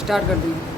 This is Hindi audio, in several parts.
स्टार्ट कर दीजिए।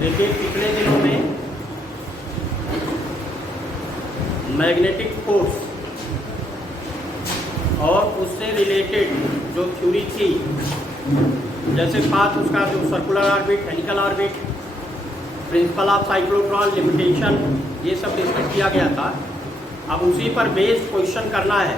देखिए, पिछले दिनों में मैग्नेटिक फोर्स और उससे रिलेटेड जो थ्योरी थी, जैसे पाथ उसका जो circular orbit, helical orbit, principle of cyclotron, limitation, ये सब डिस्कस किया गया था। अब उसी पर बेस्ड क्वेश्चन करना है।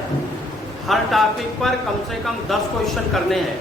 हर टॉपिक पर कम से कम 10 क्वेश्चन करने हैं,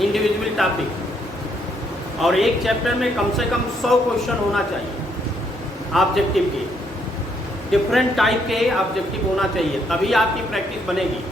इंडिविजुअल टॉपिक, और एक चैप्टर में कम से कम 100 क्वेश्चन होना चाहिए ऑब्जेक्टिव के। डिफरेंट टाइप के ऑब्जेक्टिव होना चाहिए, तभी आपकी प्रैक्टिस बनेगी।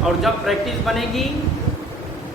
और जब प्रैक्टिस बनेगी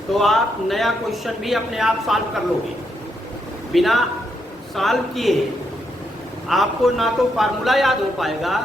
तो आप नया क्वेश्चन भी अपने आप सॉल्व कर लोगे। बिना सॉल्व किए आपको ना तो फार्मूला याद हो पाएगा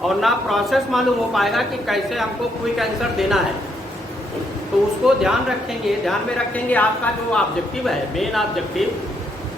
और ना प्रोसेस मालूम हो पाएगा कि कैसे हमको क्विक आंसर देना है। तो उसको ध्यान में रखेंगे। आपका जो ऑब्जेक्टिव है, मेन ऑब्जेक्टिव,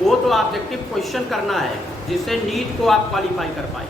वो तो ऑब्जेक्टिव क्वेश्चन करना है जिससे नीट को आप क्वालिफाई कर पाए।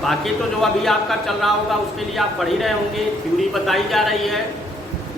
बाकी तो जो अभी आपका चल रहा होगा उसके लिए आप पढ़ ही रहे होंगे, थ्योरी बताई जा रही है,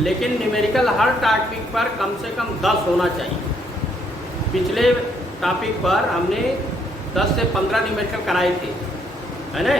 लेकिन न्यूमेरिकल हर टॉपिक पर कम से कम 10 होना चाहिए। पिछले टॉपिक पर हमने 10 से 15 न्यूमेरिकल कराए थे, है ना,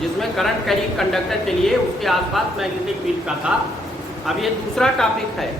जिसमें करंट कैरिंग कंडक्टर के लिए उसके आसपास मैग्नेटिक फील्ड का था। अब ये दूसरा टॉपिक है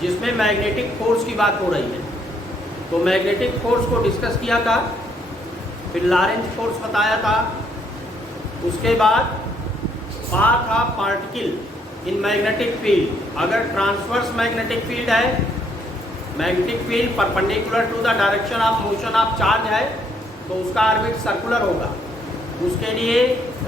जिसमें मैग्नेटिक फोर्स की बात हो रही है। तो मैग्नेटिक फोर्स को डिस्कस किया था, फिर लॉरेंज फोर्स बताया था, उसके बाद path of particle in magnetic field. अगर ट्रांसवर्स मैग्नेटिक फील्ड है, magnetic field perpendicular to the direction of motion of charge है, तो उसका ऑर्बिट सर्कुलर होगा। उसके लिए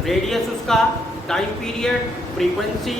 रेडियस, उसका टाइम पीरियड, फ्रीक्वेंसी,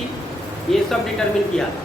ये सब डिटरमिन किया था।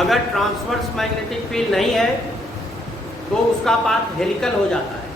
अगर ट्रांसवर्स मैग्नेटिक फील्ड नहीं है तो उसका पाथ हेलिकल हो जाता है।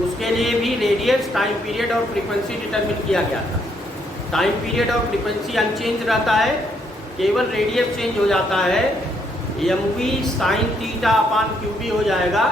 उसके लिए भी रेडियस, टाइम पीरियड और फ्रीक्वेंसी डिटरमिन किया गया था। टाइम पीरियड और फ्रीक्वेंसी अनचेंज रहता है, केवल रेडियस चेंज हो जाता है, mv sin theta upon qb हो जाएगा।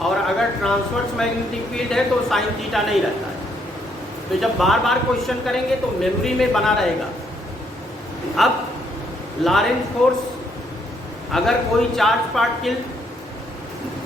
और अगर ट्रांसवर्स मैग्नेटिक फील्ड है तो साइन थीटा नहीं रहता है। तो जब बार बार क्वेश्चन करेंगे तो मेमोरी में बना रहेगा। अब लॉरेंज फोर्स, अगर कोई charge particle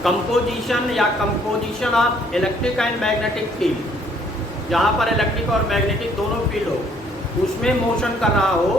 composition of electric and magnetic field, जहाँ पर इलेक्ट्रिक और मैग्नेटिक दोनों फील्ड हो, उसमें मोशन कर रहा हो,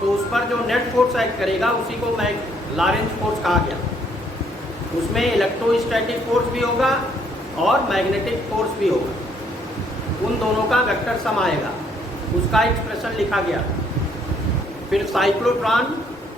तो उस पर जो नेट फोर्स एक्ट करेगा उसी को लॉरेंज फोर्स कहा गया। उसमें इलेक्ट्रोस्टैटिक फोर्स भी होगा और मैग्नेटिक फोर्स भी होगा। उन दोनों का वेक्टर सम आएगा, उसका एक्सप्रेशन लिखा गया। फिर साइक्लोट्रॉन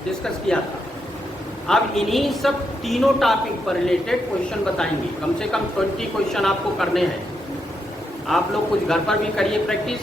डिस्कस किया था। अब इन्हीं सब तीनों टॉपिक पर रिलेटेड क्वेश्चन बताएंगे। कम से कम 20 क्वेश्चन आपको करने हैं। आप लोग कुछ घर पर भी करिए प्रैक्टिस,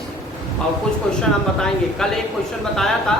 और कुछ क्वेश्चन हम बताएंगे। कल एक क्वेश्चन बताया था,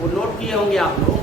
वो नोट किए होंगे आप लोग।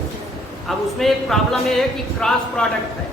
अब उसमें एक प्रॉब्लम ये है कि क्रॉस प्रोडक्ट है।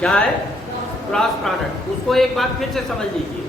क्या है? Cross product. उसको एक बार फिर से समझ लीजिए।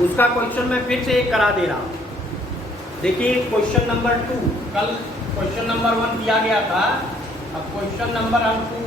उसका क्वेश्चन मैं फिर से एक करा दे रहा हूँ। देखिए, क्वेश्चन नंबर 2, कल क्वेश्चन नंबर 1 दिया गया था, अब क्वेश्चन नंबर हम 2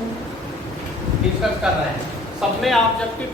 डिस्कस कर रहे हैं। सब में ऑब्जेक्टिव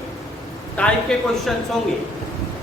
टाइप के क्वेश्चन होंगे।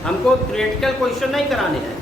हमको थ्योरेटिकल क्वेश्चन नहीं कराने हैं,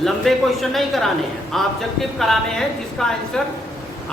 लंबे क्वेश्चन नहीं कराने हैं, ऑब्जेक्टिव कराने हैं जिसका आंसर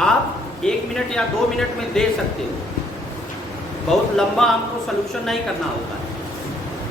आप 1 मिनट या 2 मिनट में दे सकते हो। बहुत लंबा हमको सोल्यूशन नहीं करना होगा।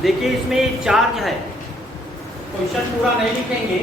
देखिए, इसमें एक चार्ज है, क्वेश्चन पूरा नहीं लिखेंगे।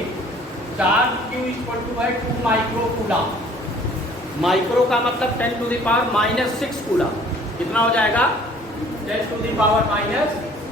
चार्ज Q = है 2 माइक्रो कूलम। माइक्रो का मतलब 10⁻⁻6 कूलम। कितना हो जाएगा? 10⁻⁻।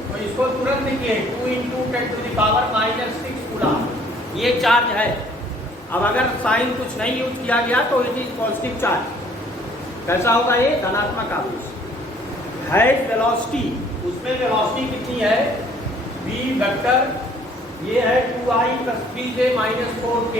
तो इसको तुरंत लिखिए, 2 × 10⁻6 कूलम। ये चार्ज है। अब अगर साइन कुछ नहीं यूज किया गया तो इट इज पॉजिटिव चार्ज। कैसा होगा ये? धनात्मक आवेश। हैज वेलोसिटी, उसमें वेलोसिटी कितनी है? v वेक्टर, ये है 2i + 3j - 4k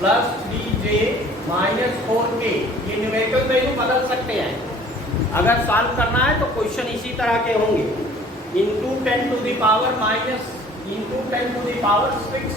+ 3j - 4k। ये न्यूमेरिकल वैल्यू बदल सकते हैं। अगर सॉल्व करना है तो क्वेश्चन इसी तरह के होंगे। × 10⁻6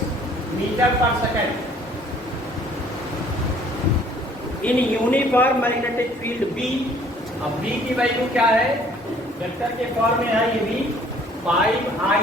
मीटर पर second. In uniform magnetic field B। अब B की वैल्यू क्या है? वेक्टर के फॉर्म में है ये B, 5i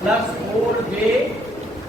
+ 4j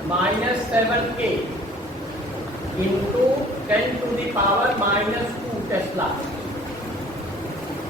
-7k into 10⁻⁻² Tesla.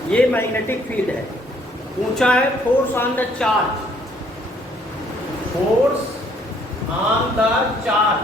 ये मैग्नेटिक फील्ड है। पूछा है force on the charge, force on the charge,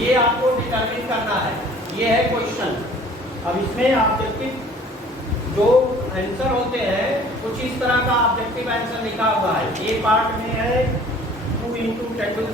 ये आपको डिटरमिन करना है। ये है क्वेश्चन। अब इसमें ऑब्जेक्टिव जो आंसर होते हैं कुछ इस तरह का ऑब्जेक्टिव आंसर लिखा हुआ है। ए पार्ट में है 2 × 10⁻²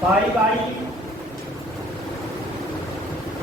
5i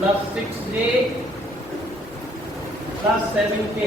+ 6j + 7k।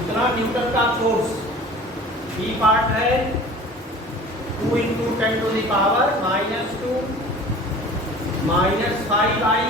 इतना न्यूटन का फोर्स। बी पार्ट है 2 × 10⁻² -2 -5i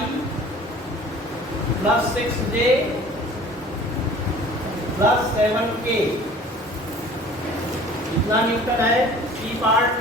+ 6j + 7k। कितना न्यूटन है? C part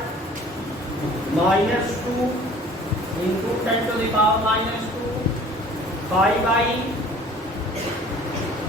-2 × 10⁻² 5i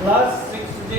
+ 6j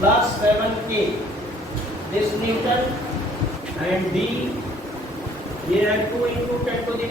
+ 7k this Newton। and D ये है 2 × 10⁻⁻²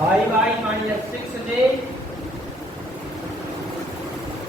5i - 6j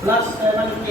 + 7k।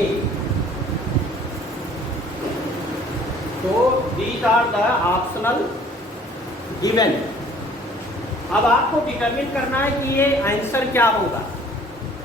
तो these are the optional given। अब आपको डिटरमिन करना है कि ये आंसर क्या होगा।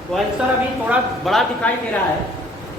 तो आंसर अभी थोड़ा बड़ा दिखाई दे रहा है,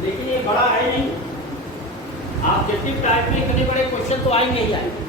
लेकिन ये बड़ा है नहीं। ऑब्जेक्टिव टाइप में इतने बड़े क्वेश्चन तो आएंगे ही आएंगे।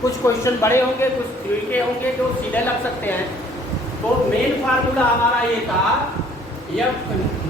कुछ क्वेश्चन बड़े होंगे, कुछ थ्योरी के होंगे जो सीधे लग सकते हैं। तो मेन फार्मूला हमारा ये था, F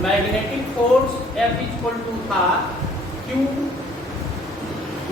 मैग्नेटिक फोर्स F = था Q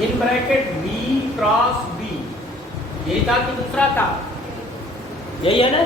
in bracket V × B। यही था कि दूसरा था? यही है ना।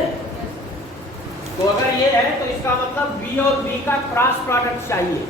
तो अगर ये है तो इसका मतलब V और B का क्रॉस प्रोडक्ट चाहिए।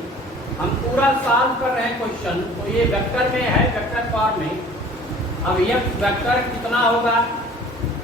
हम पूरा सॉल्व कर रहे हैं क्वेश्चन, तो ये वेक्टर में है, वेक्टर फॉर्म में। अब ये वेक्टर कितना होगा?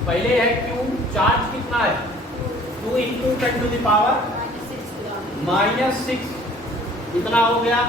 पहले है Q, चार्ज कितना है? 2 × 10⁻⁻6 इतना हो गया।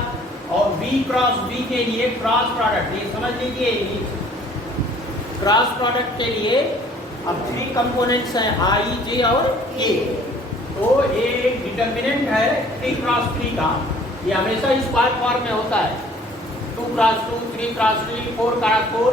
और V × B के लिए क्रॉस प्रोडक्ट, ये समझ लीजिए, क्रॉस प्रोडक्ट के लिए अब 3 कंपोनेंट्स हैं, I, J और K। तो ये डिटर्मिनेंट है 3 × 3 का। ये हमेशा स्क्वायर फॉर्म में होता है, 2 × 2, 3 × 3, 4 × 4।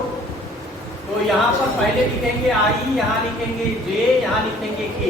तो यहाँ पर पहले लिखेंगे I, यहाँ लिखेंगे J, यहाँ लिखेंगे K।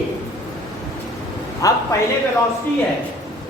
अब पहले वेलोसिटी है,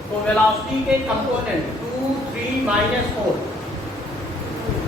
तो वेलोसिटी के कंपोनेंट 2, 3, -4,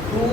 2,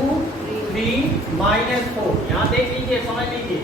3, -4। यहाँ देख लीजिए, समझ लीजिए।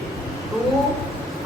2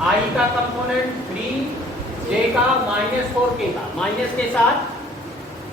I का कंपोनेंट, 3 J का, -4K का, माइनस के साथ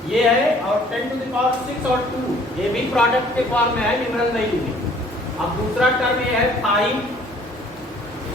ये है। और 10⁻⁶ और 2 ये भी प्रोडक्ट के फॉर्म में है, न्यूमरल वैल्यू में। अब दूसरा टर्म ये है 5,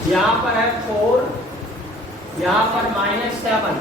यहाँ पर है 4, यहाँ पर -7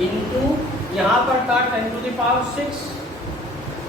इंटू यहाँ पर था 10⁻⁶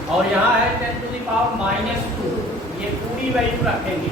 और यहाँ है 10⁻⁻²। ये पूरी वैल्यू रखेंगे।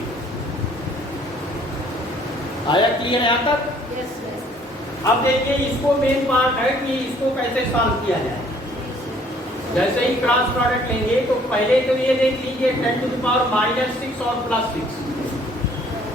आया क्लियर यहाँ तक? यस। अब देखिए, इसको मेन पार्ट है कि इसको कैसे सॉल्व किया जाए। जैसे ही क्रॉस प्रोडक्ट लेंगे तो पहले तो ये देख लीजिए 10⁻⁻6 और +6,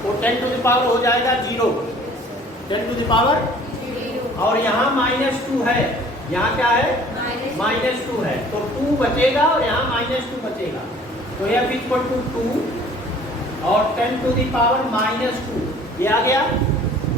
तो 10 हो जाएगा 0, 10 और यहाँ -2 है, यहाँ क्या है? -2 है, तो 2 बचेगा और यहाँ -2 बचेगा। तो F = 2 और 10⁻⁻²। ये आ गया।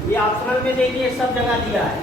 ये ऑप्शनल में देखिए सब जगह दिया है।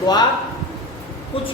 तो आप कुछ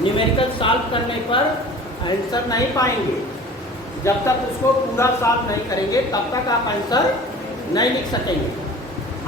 न्यूमेरिकल सॉल्व करने पर आंसर नहीं पाएंगे। जब तक उसको पूरा सॉल्व नहीं करेंगे तब तक आप आंसर नहीं लिख सकेंगे।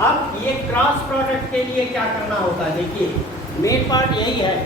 अब ये क्रॉस प्रोडक्ट के लिए क्या करना होता है? देखिए, मेन पार्ट यही है,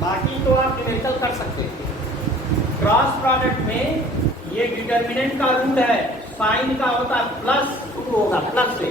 बाकी तो आप न्यूमेरिकल कर सकते हैं। क्रॉस प्रोडक्ट में ये डिटर्मिनेंट का रूल है, साइन का होता है प्लस, शुरू होगा प्लस से,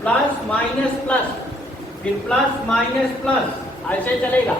प्लस माइनस प्लस, फिर प्लस माइनस प्लस, ऐसे चलेगा।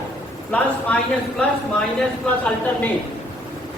Plus minus plus minus plus alternate.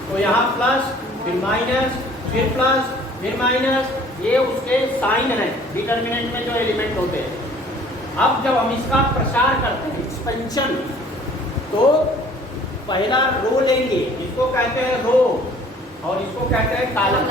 तो यहाँ प्लस, फिर माइनस, फिर प्लस, फिर माइनस, ये उसके साइन है डिटर्मिनेंट में जो एलिमेंट होते हैं। अब जब हम इसका प्रसार करते हैं, एक्सपेंशन, तो पहला रो लेंगे, इसको कहते हैं रो और इसको कहते हैं कॉलम।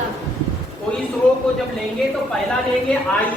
तो इस रो को जब लेंगे तो पहला लेंगे आई,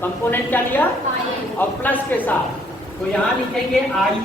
कंपोनेंट क्या लिया और प्लस के साथ, तो यहाँ लिखेंगे आई।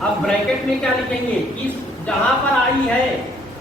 अब ब्रैकेट में क्या लिखेंगे, इस जहां पर आई है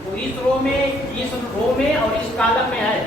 तो इस रो में और इस कॉलम में है,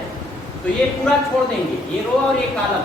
तो ये पूरा छोड़ देंगे, ये रो और ये कॉलम,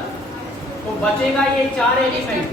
तो बचेगा ये 4 एलिमेंट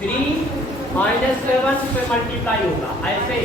3 - 7 पे मल्टीप्लाई होगा ऐसे,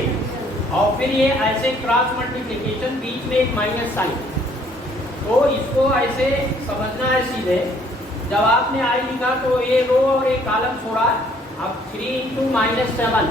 और फिर ये ऐसे क्रॉस मल्टीप्लिकेशन, बीच में एक माइनस साइन। तो इसको ऐसे समझना है सीधे, जब आपने आई लिखा तो ये रो और ये कॉलम छोड़ा, अब 3 × -7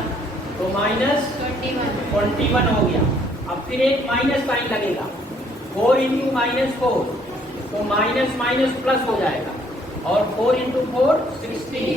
तो -21 हो गया। अब फिर एक माइनस साइन लगेगा, 4 × -4 तो माइनस माइनस प्लस हो जाएगा, और 4 × 4 16,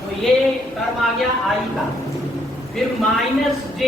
तो ये टर्म आ गया आई का। फिर -j,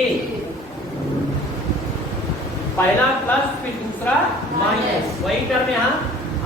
पहला प्लस फिर दूसरा माइनस, वही टर्म यहाँ।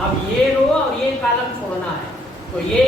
अब ये रो और ये कॉलम छोड़ना है, तो ये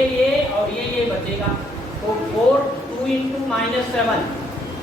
और ये बचेगा, तो 4 2 × -7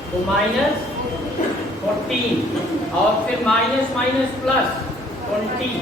तो -14, और फिर माइनस माइनस प्लस 20,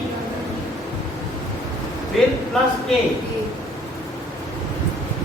फिर प्लस के,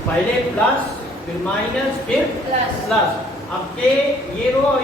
पहले प्लस फिर माइनस फिर प्लस। अब के ये रो और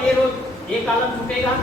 ये कॉलम छूटेगा,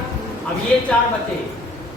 अब ये 4 बचे,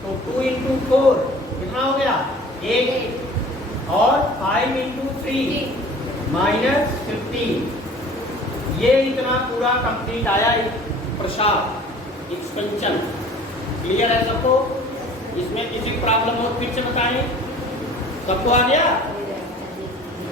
तो 2 × 4 कितना हो गया 8, और 5 × 3 -15। ये इतना पूरा कंप्लीट आया प्रसाद एक्सपेंशन। क्लियर है सबको? इसमें किसी प्रॉब्लम हो फिर से बताएं, सबको आ गया?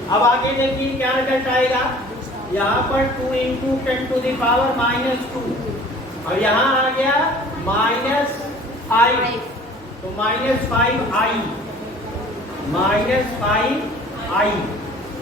अब आगे देखिए क्या रिजल्ट आएगा। यहाँ पर 2 × 10⁻⁻², और यहाँ आ गया -5, तो -5i,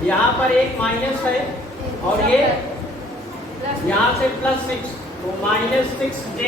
यहाँ पर एक माइनस है और ये यहाँ से +6, तो -6j,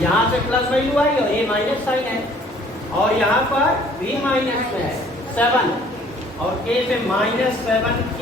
यहाँ से प्लस वैल्यू आई और ये माइनस साइन है, और यहाँ पर भी माइनस में है 7, और k से -7k,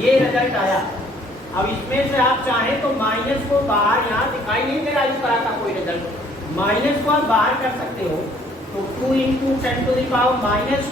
ये रिजल्ट आया। अब इसमें से आप चाहें तो माइनस को बाहर, यहाँ दिखाई नहीं दे रहा इस तरह का कोई रिजल्ट, माइनस को आप बाहर कर सकते हो, तो 2 × 10⁻²,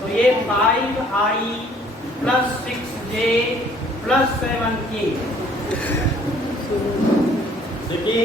तो ये 5i + 6j + 7k। देखिए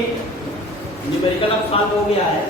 न्यूमेरिकल अब सॉल्व हो गया है,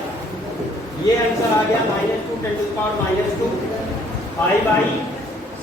ये आंसर आ गया -2 × 10⁻², 5i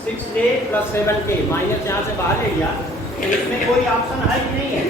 6j + 7k, माइनस यहाँ से बाहर ले गया, तो इसमें कोई ऑप्शन है कि नहीं है?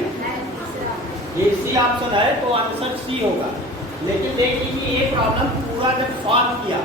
ये सी ऑप्शन है, तो आंसर सी होगा। लेकिन देख लीजिए ये प्रॉब्लम पूरा जब सॉल्व किया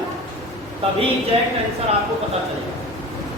तभी एग्जैक्ट आंसर आपको पता चलेगा,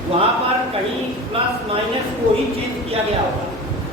वहाँ पर कहीं प्लस माइनस को ही चेंज किया गया होगा।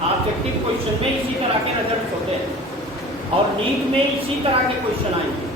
ऑब्जेक्टिव क्वेश्चन में इसी तरह के रिजल्ट होते हैं, और नीट में इसी तरह के क्वेश्चन आएंगे,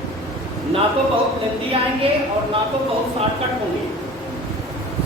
ना तो बहुत लेंथी आएंगे और ना तो बहुत शॉर्टकट होंगे।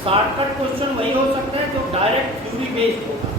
शॉर्टकट क्वेश्चन वही हो सकता है जो डायरेक्ट थ्योरी बेस्ड होगा,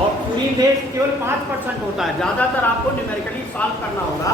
और थ्योरी बेस्ड केवल 5% होता है, ज़्यादातर आपको न्यूमेरिकली सॉल्व करना होगा।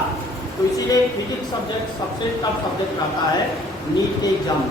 तो इसीलिए फिजिक्स सब्जेक्ट सबसे टफ सब्जेक्ट रहता है नीट के एग्जाम में,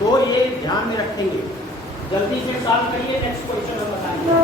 तो ये ध्यान में रखेंगे। जल्दी से सॉल्व करिए, नेक्स्ट क्वेश्चन हम बताएंगे।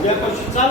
हो गया क्वेश्चन सर?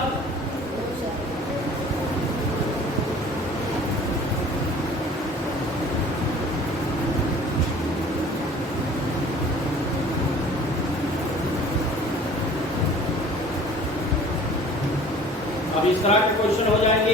अब इस तरह के क्वेश्चन हो जाएंगे,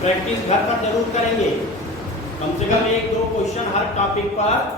प्रैक्टिस घर पर जरूर करेंगे, कम से कम 1-2 क्वेश्चन हर टॉपिक पर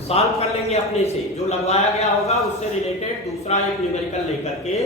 सॉल्व कर लेंगे अपने से, जो लगवाया गया होगा उससे रिलेटेड दूसरा एक न्यूमेरिकल लेकर के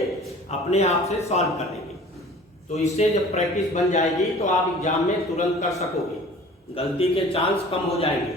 अपने आप से सॉल्व कर लेंगे। तो इससे जब प्रैक्टिस बन जाएगी तो आप एग्जाम में तुरंत कर सकोगे, गलती के चांस कम हो जाएंगे।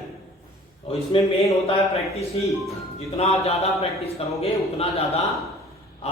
और इसमें मेन होता है प्रैक्टिस ही, जितना ज्यादा प्रैक्टिस करोगे उतना ज्यादा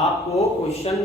आपको क्वेश्चन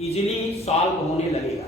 इजीली सॉल्व होने लगेगा।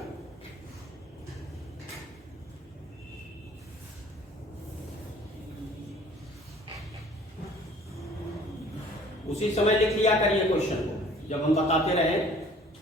उसी समय लिख लिया करिए क्वेश्चन को, जब हम बताते रहे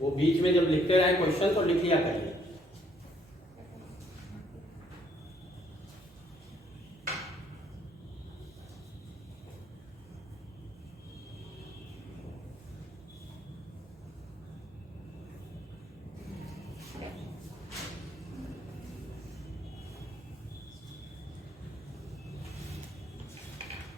वो बीच में जब लिखते रहे क्वेश्चन तो लिख लिया करिए।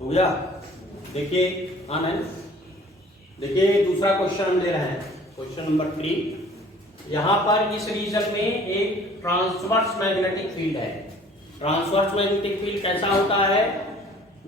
हो गया? देखिए आनंद, देखिए दूसरा क्वेश्चन हम ले रहे हैं, क्वेश्चन नंबर 3। यहाँ पर इस रीजन में एक ट्रांसवर्स मैग्नेटिक फील्ड है। ट्रांसवर्स मैग्नेटिक फील्ड कैसा होता है?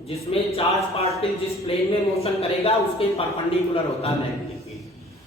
जिसमें चार्ज पार्टिकल जिस प्लेन में मोशन करेगा उसके परपेंडिकुलर होता है मैग्नेटिक फील्ड।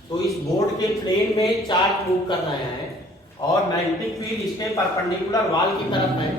तो इस बोर्ड के प्लेन में चार्ज मूव कर रहे हैं और मैग्नेटिक फील्ड इसके परपेंडिकुलर वॉल की तरफ है,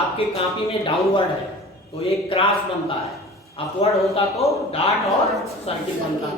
आपके कॉपी में डाउनवर्ड है तो एक क्रॉस बनता है, अपवर्ड होता तो डॉट और सर्किल बनता।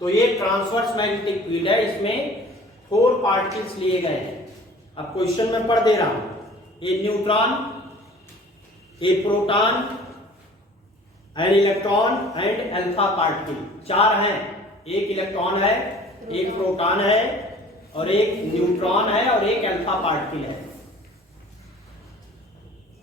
तो ये ट्रांसवर्स मैग्नेटिक फील्ड है, इसमें 4 पार्टिकल्स लिए गए हैं। अब क्वेश्चन में पढ़ दे रहा हूं, a neutron, a proton, an electron and alpha particle. 4 हैं, एक इलेक्ट्रॉन है, एक प्रोटॉन है और एक न्यूट्रॉन है और एक अल्फा पार्टिकल है।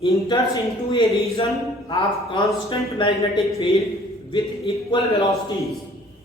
enters into a region of constant magnetic field with equal velocities।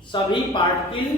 सभी पार्टिकल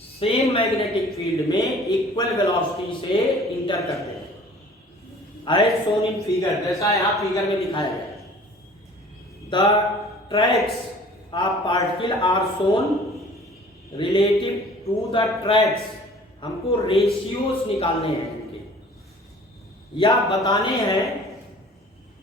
सेम मैग्नेटिक फील्ड में इक्वल वेलोसिटी से इंटर करते हैं, एज शोन इन फिगर, जैसा यहां फिगर में दिखाया गया है। The tracks of particle are shown relative to the tracks. हमको रेशियोज निकालने हैं इनके, या बताने हैं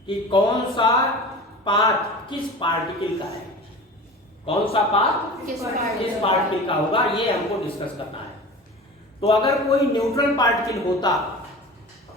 कि कौन सा पाथ किस पार्टिकल का है, कौन सा पाथ किस पार्टिकल का होगा, ये हमको डिस्कस करना है। तो अगर कोई न्यूट्रल पार्टिकल होता,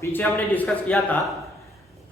पीछे हमने डिस्कस किया था,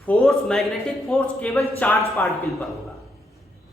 फोर्स मैग्नेटिक फोर्स केवल चार्ज पार्टिकल पर होगा,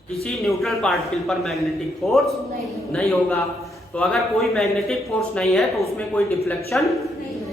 किसी न्यूट्रल पार्टिकल पर मैग्नेटिक फोर्स नहीं होगा। तो अगर कोई मैग्नेटिक फोर्स नहीं है तो उसमें कोई डिफ्लेक्शन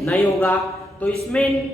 नहीं होगा। तो इसमें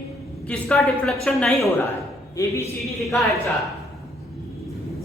किसका डिफ्लेक्शन नहीं हो रहा है? ABCD लिखा है 4,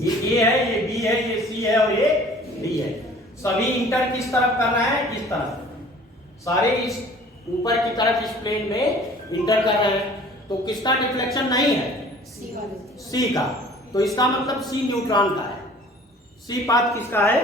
ये A है, ये B है, ये C है और ये D है। सभी इंटर किस तरफ कर रहे हैं? इस तरफ, सारे इस ऊपर की तरफ इस प्लेन में इंटर कर रहे हैं। तो किसका डिफ्लेक्शन नहीं है? C का। तो इसका मतलब C न्यूट्रॉन का है। C पाथ किसका है?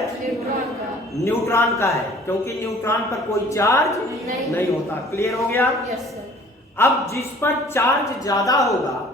न्यूट्रॉन का है, क्योंकि न्यूट्रॉन पर कोई चार्ज नहीं होता। क्लियर हो गया? Yes sir. अब जिस पर चार्ज ज्यादा होगा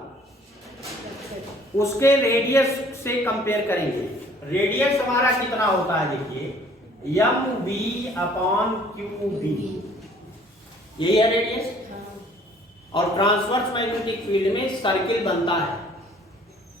उसके रेडियस से कंपेयर करेंगे। रेडियस हमारा कितना होता है? देखिए mv/qb, यही है रेडियस। और ट्रांसवर्स मैग्नेटिक फील्ड में सर्किल बनता है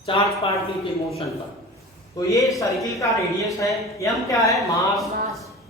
चार्ज पार्टिकल के मोशन पर। तो ये सर्किल का रेडियस है। m क्या है? मास।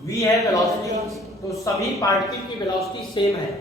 v है वेलोसिटी। तो सभी पार्टिकल की वेलोसिटी सेम है,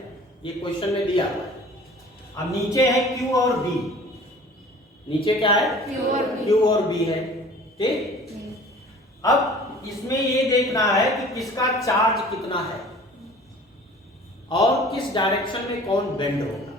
ये क्वेश्चन में दिया हुआ है। अब नीचे है q और b, नीचे क्या है? Q और B है। ठीक, अब इसमें ये देखना है कि किसका चार्ज कितना है और किस डायरेक्शन में कौन बेंड होगा।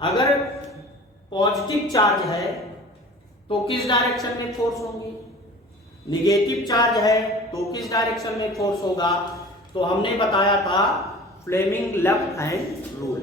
अगर पॉजिटिव चार्ज है तो किस डायरेक्शन में फोर्स होंगे, निगेटिव चार्ज है तो किस डायरेक्शन में फोर्स होगा। तो हमने बताया था Fleming left hand rule.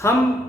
Thumb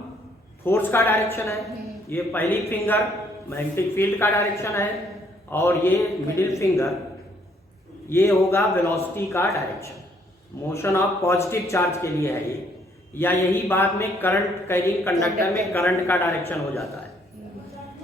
force का डायरेक्शन है, ये पहली फिंगर मैग्नेटिक फील्ड का डायरेक्शन है, और ये मिडिल फिंगर ये होगा वेलोसिटी का direction, motion of positive charge के लिए है ये, या यही बाद में करंट कैरिंग कंडक्टर में करंट का डायरेक्शन हो जाता है।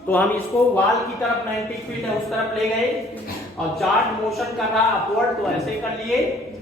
तो हम इसको वॉल की तरफ मैग्नेटिक फील्ड है उस तरफ ले गए और चार्ज मोशन कर रहा अपवर्ड, तो ऐसे कर लिए,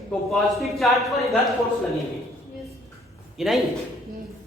तो पॉजिटिव चार्ज पर इधर फोर्स लगेंगे कि नहीं,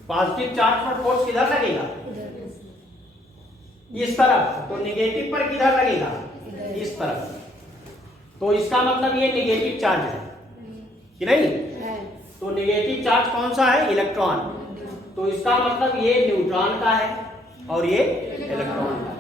पॉजिटिव चार्ज पर फोर्स किधर लगेगा, इस तरफ, तो निगेटिव पर किधर लगेगा, इस तरफ। तो इसका मतलब ये निगेटिव चार्ज है कि नहीं, तो निगेटिव चार्ज कौन सा है, इलेक्ट्रॉन। तो इसका मतलब ये न्यूट्रॉन का है और ये इलेक्ट्रॉन का है।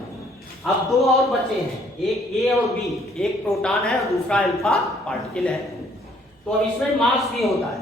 अब दो और बचे हैं, एक ए और बी, एक प्रोटॉन है और दूसरा अल्फा पार्टिकल है। तो अब इसमें मास भी होता है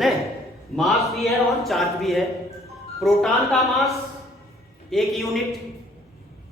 ना, मास भी है और चार्ज भी है। प्रोटॉन का मास 1 यूनिट,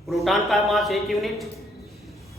प्रोटॉन का मास 1 यूनिट,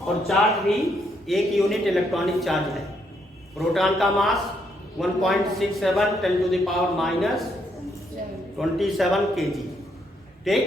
और चार्ज भी 1 यूनिट इलेक्ट्रॉनिक चार्ज है। प्रोटॉन का मास 1.67 10 टू द पावर -27 kg, ठीक।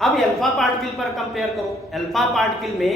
अब अल्फा पार्टिकल पर कंपेयर करो। अल्फा पार्टिकल में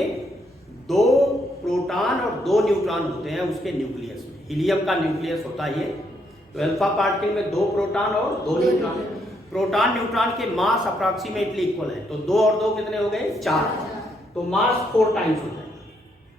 2 प्रोटॉन और 2 न्यूट्रॉन होते हैं उसके न्यूक्लियस में, हीलियम का न्यूक्लियस होता है ये। तो अल्फा पार्टिकल में 2 प्रोटॉन और 2 न्यूट्रॉन। प्रोटॉन न्यूट्रॉन के मास अप्रॉक्सीमेटली इक्वल है, तो 2 और 2 कितने हो गए, 4। तो मास 4 टाइम्स होता है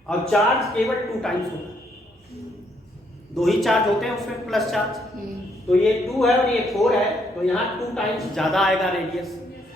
और चार्ज केवल 2 टाइम्स होता है। 2 ही चार्ज होते हैं उसमें प्लस चार्ज, तो ये 2 है और ये 4 है, तो यहाँ 2 टाइम्स ज्यादा आएगा रेडियस।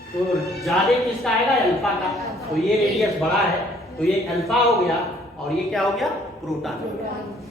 तो ज्यादा किसका आएगा, अल्फा का। तो ये रेडियस बड़ा है, तो ये अल्फा हो गया और ये क्या हो गया, प्रोटॉन।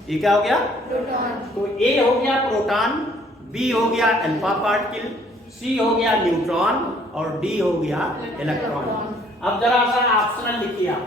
ये क्या हो गया, प्रोटॉन। तो ए हो गया प्रोटॉन, बी हो गया अल्फा पार्टिकल, सी हो गया न्यूट्रॉन और डी हो गया इलेक्ट्रॉन। अब जरा सा ऑप्शनल लिखिए आप,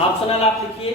ऑप्शनल आप लिखिए।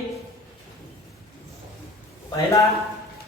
पहला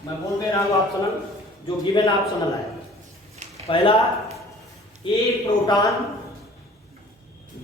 मैं बोल दे रहा हूं ऑप्शनल, जो गिवन ऑप्शनल है। पहला ए proton,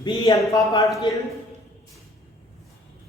be alpha particle,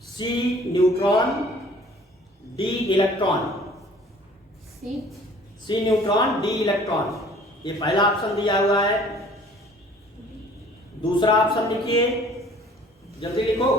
C neutron, D electron. C neutron, D electron, ये पहला ऑप्शन दिया हुआ है। दूसरा ऑप्शन लिखिए, जल्दी लिखो।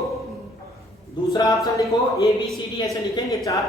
दूसरा ऑप्शन लिखो, ए बी सी डी ऐसे लिखेंगे 4।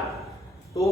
तो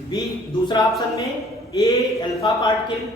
बी दूसरा ऑप्शन में ए अल्फा पार्टिकल,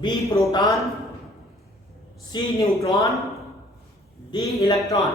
बी प्रोटॉन, सी न्यूट्रॉन, डी इलेक्ट्रॉन।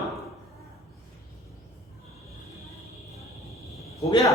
हो गया।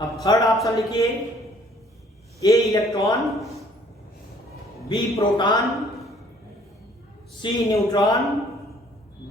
अब थर्ड ऑप्शन लिखिए, ए इलेक्ट्रॉन, बी प्रोटॉन, सी न्यूट्रॉन,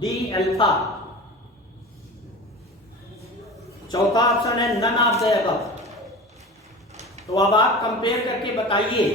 डी अल्फा। चौथा ऑप्शन है नन ऑफ द अबव। तो अब आप कंपेयर करके बताइए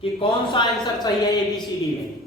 कि कौन सा आंसर सही है एबीसीडी में।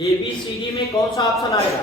एबीसीडी में कौन सा ऑप्शन आएगा,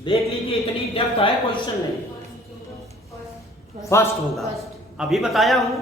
देख लीजिए, इतनी डेप्थ है क्वेश्चन में। फर्स्ट होगा, अभी बताया हूं।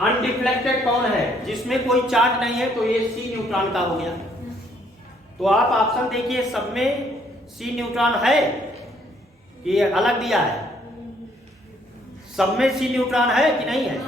अनडिफ्लेक्टेड कौन है, जिसमें कोई चार्ज नहीं है, तो ये सी न्यूट्रॉन का हो गया। तो आप ऑप्शन देखिए, सब में सी न्यूट्रॉन है कि अलग दिया है, सब में सी न्यूट्रॉन है कि नहीं है।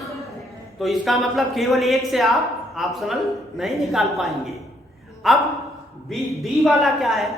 तो इसका मतलब केवल एक से आप ऑप्शनल नहीं निकाल पाएंगे। अब डी वाला क्या है,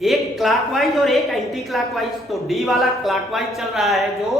एक क्लॉकवाइज और एक एंटी क्लॉकवाइज। तो डी वाला क्लॉकवाइज चल रहा है, जो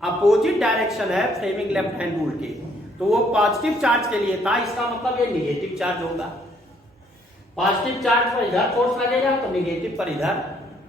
अपोजिट डायरेक्शन है फ्लेमिंग लेफ्ट हैंड रूल के, तो वो पॉजिटिव चार्ज के लिए था। इसका मतलब ये निगेटिव चार्ज होगा। पॉजिटिव चार्ज पर इधर फोर्स लगेगा तो निगेटिव पर इधर,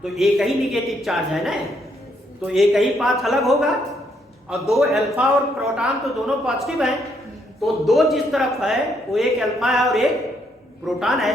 तो एक ही निगेटिव चार्ज है ना, तो एक ही पाथ अलग होगा। और 2 अल्फा और प्रोटॉन तो दोनों पॉजिटिव है, तो 2 जिस तरफ है वो एक अल्फा है और एक प्रोटॉन है,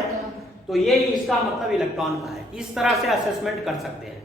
तो ये इसका मतलब इलेक्ट्रॉन का है। इस तरह से असेसमेंट कर सकते हैं।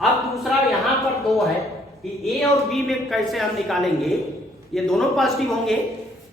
अब दूसरा यहां पर 2 है कि ए और बी में कैसे हम निकालेंगे, ये दोनों पॉजिटिव होंगे,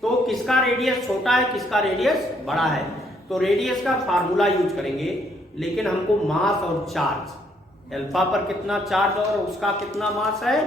तो किसका रेडियस छोटा है, किसका रेडियस बड़ा है। तो रेडियस का फार्मूला यूज करेंगे, लेकिन हमको मास और चार्ज, अल्फा पर कितना चार्ज और उसका कितना मास है,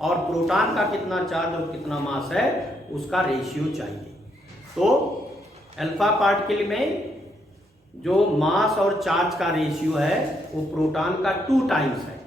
और प्रोटॉन का कितना चार्ज और कितना मास है, उसका रेशियो चाहिए। तो अल्फा पार्टिकल में जो मास और चार्ज का रेशियो है वो प्रोटॉन का 2 टाइम्स है,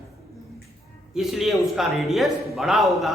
इसलिए उसका रेडियस बड़ा होगा।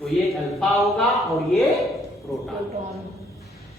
तो ये अल्फा होगा और ये प्रोटॉन।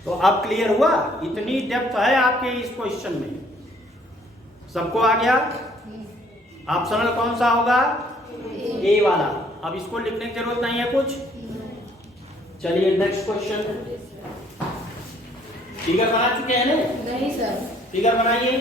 तो अब क्लियर हुआ, इतनी डेप्थ है आपके इस क्वेश्चन में। सबको आ गया? ऑप्शनल कौन सा होगा? ए वाला। अब इसको लिखने की जरूरत नहीं है कुछ। चलिए नेक्स्ट क्वेश्चन। फिगर बना चुके हैं ना? नहीं सर। फिगर बनाइए।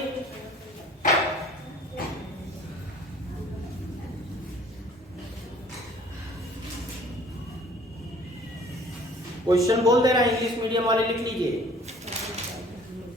क्वेश्चन बोल दे रहा है, इंग्लिश मीडियम वाले लिख लीजिए,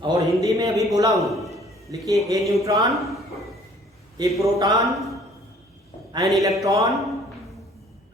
और हिंदी में अभी बोला हूं, लिखिए a neutron, a proton, an electron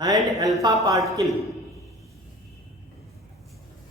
and alpha particle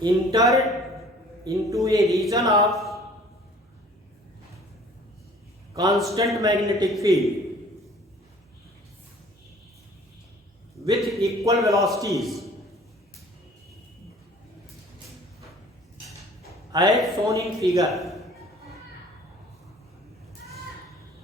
enter into a region of constant magnetic field with equal velocities as shown in figure.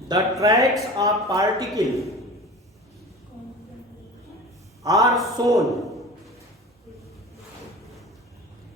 The tracks of particle are shown.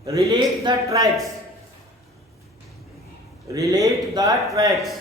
Relate the tracks. Relate the tracks.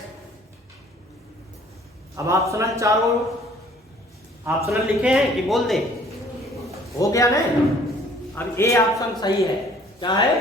अब ऑप्शनल चारों ऑप्शनल लिखे हैं कि बोल दे? हो गया ना? अब ए ऑप्शन सही है। क्या है?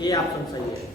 ए ऑप्शन सही है।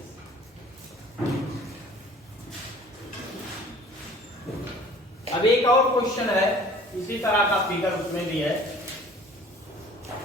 अब एक और क्वेश्चन है, इसी तरह का फिगर उसमें भी है।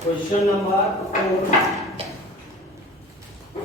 क्वेश्चन नंबर 4,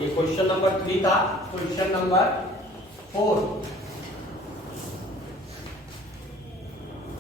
ये क्वेश्चन नंबर 3 था। क्वेश्चन नंबर 4,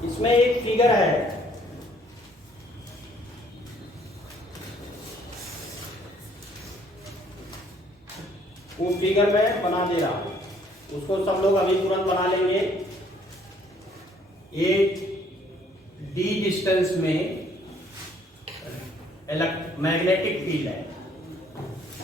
इसमें एक फिगर है, वो फिगर में बना दे रहा हूं, उसको सब लोग अभी तुरंत बना लेंगे। एक डी डिस्टेंस में मैग्नेटिक फील्ड है,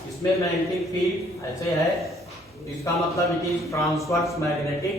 इसमें मैग्नेटिक फील्ड ऐसे है, इसका मतलब it is transverse magnetic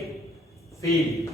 field.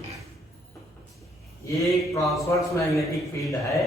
ये एक ट्रांसवर्स मैग्नेटिक फील्ड है।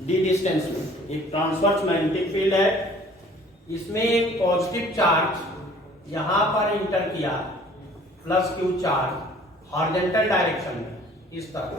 डी डिस्टेंस में एक ट्रांसवर्स मैग्नेटिक फील्ड है। इसमें एक पॉजिटिव चार्ज यहां पर इंटर किया, plus Q charge horizontal direction में इस तरह,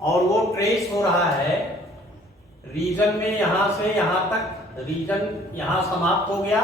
और वो ट्रेस हो रहा है रीजन में, यहां से यहां तक रीजन यहां समाप्त हो गया,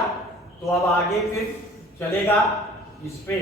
तो अब आगे फिर चलेगा इस पे,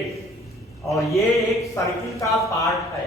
और ये एक सर्किल का पार्ट है,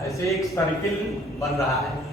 ऐसे एक सर्किल बन रहा है।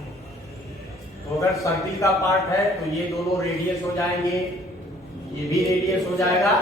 तो अगर सर्किल का पार्ट है तो ये दोनों रेडियस हो जाएंगे, ये भी रेडियस हो जाएगा,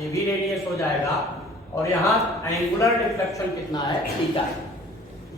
ये भी रेडियस हो जाएगा, और यहाँ एंगुलर डिफ्लेक्शन कितना है? थीटा।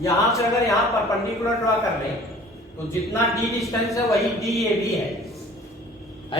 यहां से अगर यहाँ परपेंडिकुलर ड्रॉ कर लें तो जितना डी डिस्टेंस है वही डी ए भी है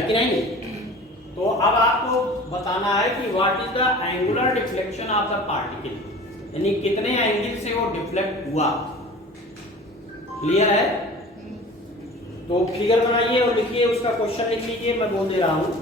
कि नहीं? तो अब आपको बताना है कि what is the angular deflection of the particle, यानी कितने एंगल से वो डिफ्लेक्ट हुआ। क्लियर है? तो फिगर बनाइए और लिखिए, उसका क्वेश्चन लिख लीजिए, मैं बोल दे रहा हूं।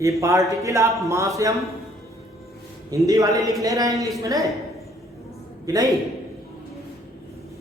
ये particle of mass m, Hindi वाले लिख ले रहे हैं इंग्लिश में ना कि नहीं?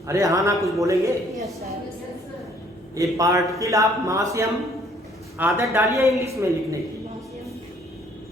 अरे हाँ ना कुछ बोलेंगे? Yes sir. A particle of mass m, आदत डालिए इंग्लिश में लिखने की।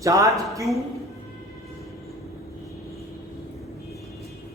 Charge q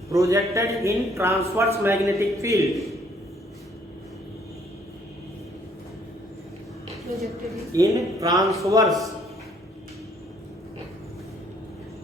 projected in transverse magnetic field, in transverse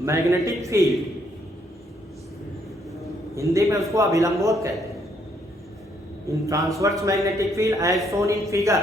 magnetic field, Hindi में उसको अभिलंबोत कहते हैं। in transverse magnetic field as shown in figure.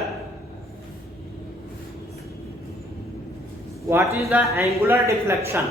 What is the angular deflection?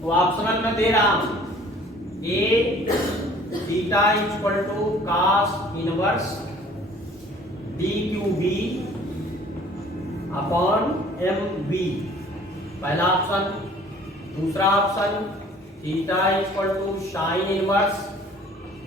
तो ऑप्शनल में दे रहा हूं A theta equal to cos inverse DQB upon MB, पहला ऑप्शन। दूसरा option theta equal to sine inverse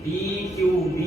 DQB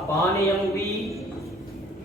upon MB।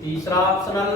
तीसरा optional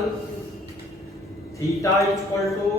theta equal to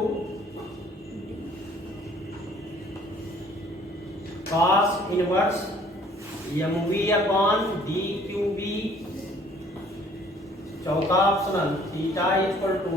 cos inverse MB upon DQB। चौथा optional theta equal to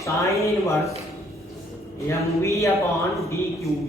sine inverse MB upon DQB।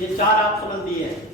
ये चार ऑप्शनल दिए हैं।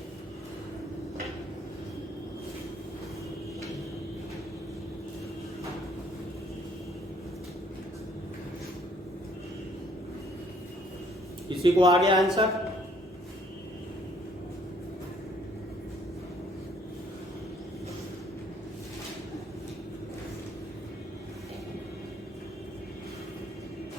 किसी को आ गया आंसर?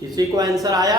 किसी को आंसर आया?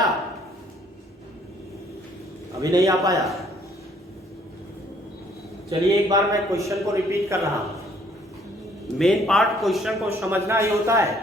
अभी नहीं आ पाया? चलिए एक बार मैं क्वेश्चन को रिपीट कर रहा हूं। मेन पार्ट क्वेश्चन को समझना ही होता है।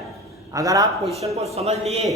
अगर आप क्वेश्चन को समझ लिए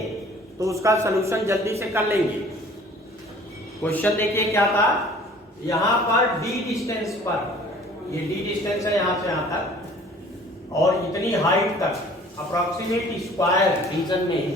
तो उसका सलूशन जल्दी से कर लेंगे। क्वेश्चन देखिए क्या था, यहां पर d डिस्टेंस पर, ये d डिस्टेंस है यहां से यहां तक, और इतनी हाइट तक अप्रोक्सीमेट स्क्वायर रीजन में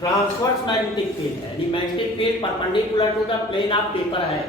ट्रांसवर्स मैग्नेटिक फील्ड है, यानी magnetic field perpendicular to the plane of paper है।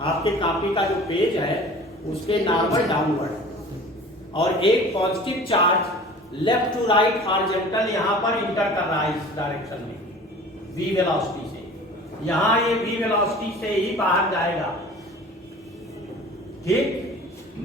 आपके कॉपी का जो पेज है उसके नॉर्मल डाउनवर्ड, और एक positive charge left to right horizontal यहां पर इंटर कर रहा है इस डायरेक्शन में v वेलोसिटी से। यहां ये v वेलोसिटी से ही बाहर जाएगा, ठीक।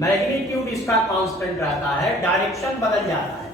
मैग्नीट्यूड इसका कांस्टेंट रहता है, डायरेक्शन बदल जाता है।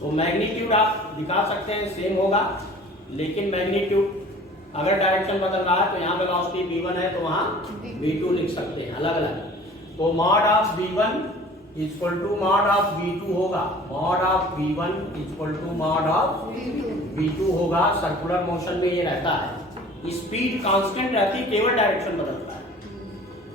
तो मैग्नीट्यूड आप दिखा सकते हैं सेम होगा, लेकिन मैग्नीट्यूड अगर डायरेक्शन बदल रहा है तो यहाँ वेलोसिटी v1 है तो वहां v2 लिख सकते हैं अलग अलग। तो mod of v1 equal to mod of v2 होगा, mod of v1 equal to mod of v2 होगा। सर्कुलर मोशन में ये रहता है, स्पीड कांस्टेंट रहती, केवल डायरेक्शन बदलता है।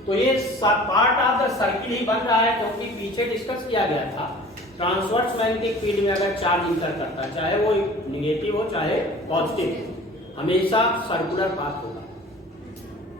तो ये पार्ट ऑफ द सर्किल ही बन रहा है, क्योंकि पीछे डिस्कस किया गया था ट्रांसवर्स मैग्नेटिक फील्ड में अगर चार्ज इंटर करता है, चाहे वो निगेटिव हो चाहे पॉजिटिव, हमेशा सर्कुलर पाथ होगा।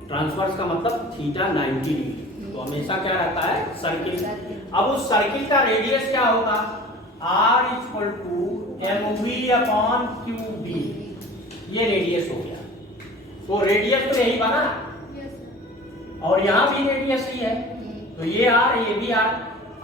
ट्रांसवर्स का मतलब थीटा 90 डिग्री, तो हमेशा क्या रहता है, सर्किल। अब उस सर्किल का रेडियस क्या होगा, r equal to MV upon QB, ये रेडियस हो गया। तो रेडियस तो यही बना, और यहाँ भी रेडियस ही है, तो ये r ये भी r।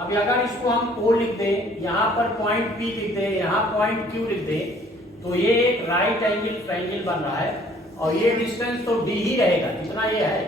अब अगर इसको हम O लिख दें, यहाँ पर पॉइंट P लिख दें, यहाँ पॉइंट Q लिख दें, तो ये एक राइट एंगल ट्रायंगल बन रहा है, और ये डिस्टेंस तो d ही रहेगा जितना ये है,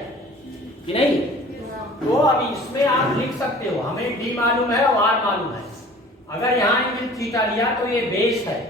कि नहीं। तो अब इसमें आप लिख सकते हो, हमें d मालूम है और r मालूम है। अगर यहाँ एंगल थीटा लिया तो ये बेस है,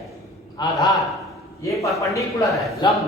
आधार, ये परपेंडिकुलर है लंब,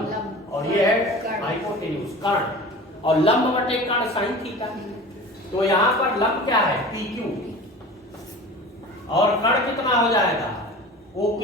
और ये है हाइपोटेन्यूज कर्ण, और लंब बटे कर्ण साइन थीटा। तो यहाँ पर लंब क्या है, PQ, और कर्ण कितना हो जाएगा, OQ।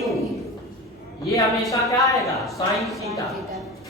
ये हमेशा क्या आएगा, साइन थीटा।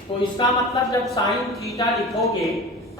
तो इसका मतलब जब साइन थीटा लिखोगे,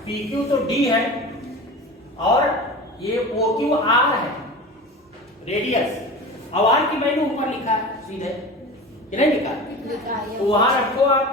PQ तो D है और ये OQ R है, रेडियस। अब R की वैल्यू ऊपर लिखा है सीधे, कि नहीं लिखा? तो वहां रखो आप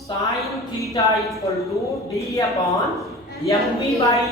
sine theta equal to D upon MV by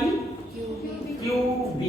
QB।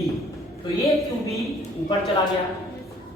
तो ये QB ऊपर चला गया,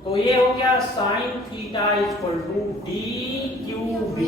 तो ये हो गया sine theta equal to DQB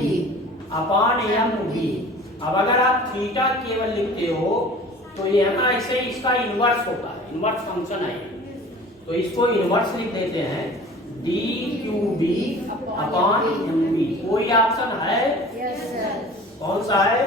upon MV। अब अगर आप थीटा केवल लिखते हो तो ये है ना, ऐसे इसका इनवर्स होता है, इनवर्स फंक्शन है, तो इसको इनवर्स लिख देते हैं DQB अपॉन MV। कोई ऑप्शन है? कौन सा है?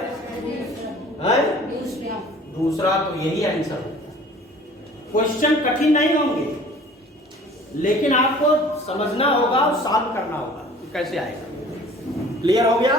दूसरा। तो यही आंसर होगा। क्वेश्चन कठिन नहीं होंगे, लेकिन आपको समझना होगा और सॉल्व करना होगा कि कैसे आएगा। क्लियर हो गया?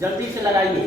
जल्दी से लगाइए।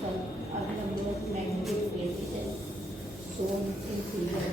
some other number of magnetic field which is shown in figure.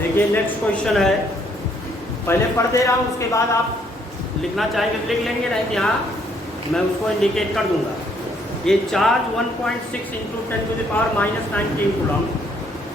देखिए नेक्स्ट क्वेश्चन है, पहले पढ़ दे रहा हूँ, उसके बाद आप लिखना चाहेंगे तो लिख लेंगे, नहीं तो यहाँ मैं उसको इंडिकेट कर दूंगा। ये charge 1.6 into 10 to the power -19 coulomb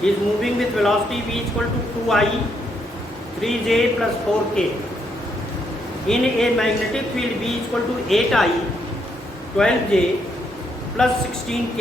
is moving with velocity v equal to 2i 3j plus 4k in a magnetic field v equal to 8i 12j plus 16k।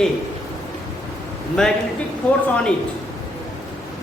Magnetic force on it,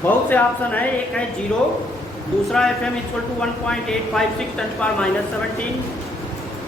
बहुत से ऑप्शन है, एक है 0, दूसरा FM equal to 1.856 10 power -17,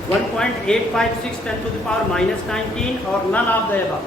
1.856 10 to the power -19 और नन ऑफ द अबव।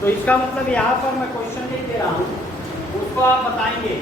तो इसका मतलब यहाँ पर मैं क्वेश्चन लिख दे रहा हूँ, उसको आप बताएंगे।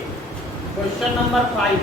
क्वेश्चन नंबर 5,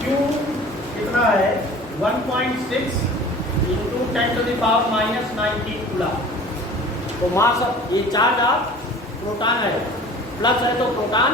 Q कितना है 1.6 into 10 to the power -19 coulomb. तो मास ऑफ ये चार्ज ऑफ प्रोटॉन है, प्लस है तो प्रोटॉन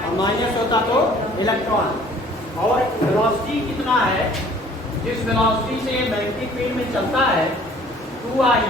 और माइनस होता तो इलेक्ट्रॉन। और वेलोसिटी कितना है, जिस वेलोसिटी से मैग्नेटिक फील्ड में चलता है 2i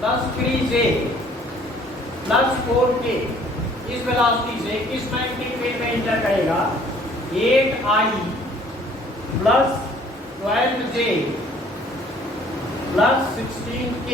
plus 3j plus 4k, इस वेलोसिटी से किस मैग्नेटिक फील्ड में इंटर करेगा 8i plus 12j plus 16k,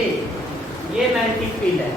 ये मैग्नेटिक फील्ड है।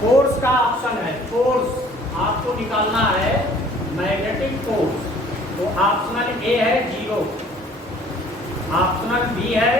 फोर्स का ऑप्शन है, फोर्स आपको निकालना है मैग्नेटिक फोर्स, तो ऑप्शनल ए है 0, ऑप्शनल बी है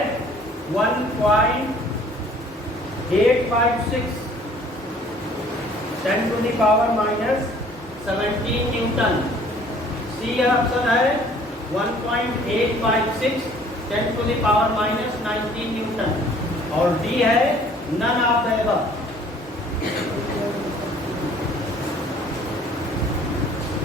1.856 10 to the power -17 newton, C option है 1.856 10 टू द पावर -19 न्यूटन और डी है नन ऑफ द अबव।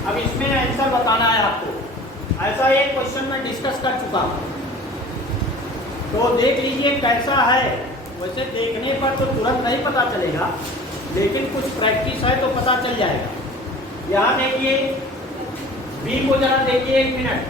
अब इसमें आंसर बताना है आपको। ऐसा एक क्वेश्चन मैं डिस्कस कर चुका हूं, तो देख लीजिए कैसा है। वैसे देखने पर तो तुरंत नहीं पता चलेगा, लेकिन कुछ प्रैक्टिस है तो पता चल जाएगा। यहाँ देखिए बी को जरा देखिए, 1 मिनट।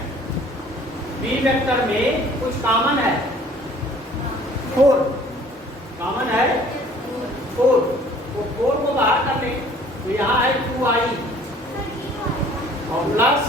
बी वेक्टर में कुछ कॉमन है, 4 कॉमन है, 4, तो 4 को बाहर कर लें तो यहाँ है 2i और प्लस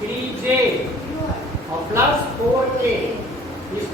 3j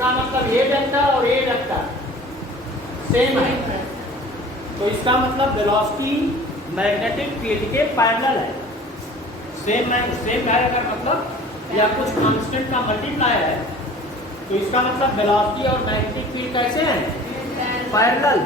इसका मतलब ये वेक्टर और ये वेक्टर सेम है, तो इसका मतलब वेलोसिटी मैग्नेटिक फील्ड के पैरेलल है। सेम है अगर मतलब या कुछ कांस्टेंट का मल्टीप्लायर है, तो इसका मतलब वेलोसिटी और मैग्नेटिक फील्ड कैसे हैं? पैरेलल।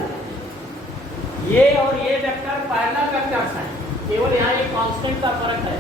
ये और ये वेक्टर पैरेलल वेक्टर्स हैं, केवल यहाँ एक कांस्टेंट का फर्क है।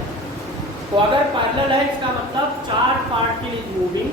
तो अगर पैरेलल है इसका मतलब charge particle is moving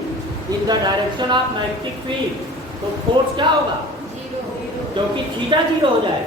in the direction of magnetic field, तो फोर्स क्या होगा? क्योंकि थीटा 0 हो जाए।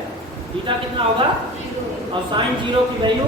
थीटा कितना होगा? और साइन 0 की वैल्यू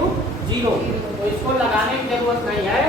0, तो इसको लगाने की जरूरत नहीं है,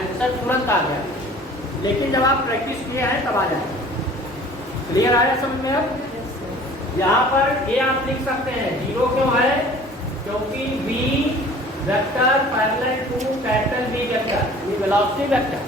आंसर तुरंत आ गया। लेकिन जब आप प्रैक्टिस किए हैं तब आ जाएगा। क्लियर आया समझ में? अब यहाँ पर ये आप लिख सकते हैं 0 क्यों है? क्योंकि v vector parallel to capital V vector, ये velocity vector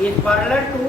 is parallel to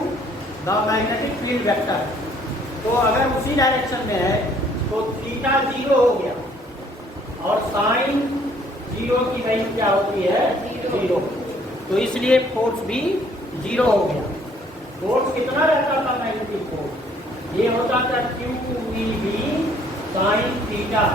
the magnetic field vector. तो अगर उसी डायरेक्शन में है तो थीटा 0 हो गया और साइन 0 की वैल्यू क्या होती है? 0। तो इसलिए फोर्स भी 0 हो गया। फोर्स कितना रहता था मैग्नेटिक फोर्स? ये होता था QVB साइन थीटा,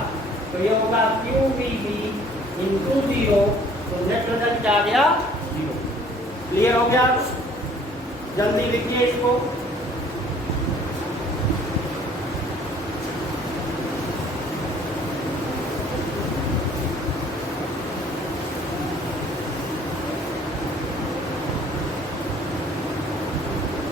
तो ये होगा QVB इंटू 0, तो नेट रिजल्ट क्या आ गया? 0। क्लियर हो गया? जल्दी लिखिए इसको।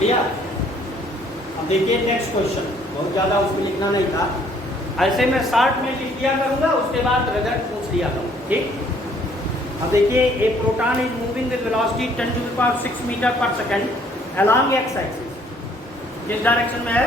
लिया? अब देखिए नेक्स्ट क्वेश्चन, बहुत ज़्यादा उसमें लिखना नहीं था, ऐसे मैं शॉर्ट में लिख दिया करूँगा, उसके बाद रिजल्ट पूछ लिया करूँगा, ठीक? अब देखिए a proton is moving with velocity 10⁶ metre per second along x axis. किस डायरेक्शन में है?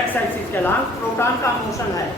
एक्स एक्सिस के अलोंग प्रोटॉन का मोशन है,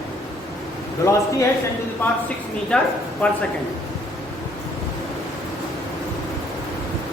वेलोसिटी है 10⁶ metre per second.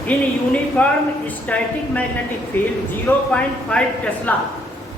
In uniform static magnetic field 0.5 tesla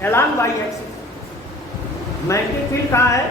along y axis। Magnetic field कहाँ है?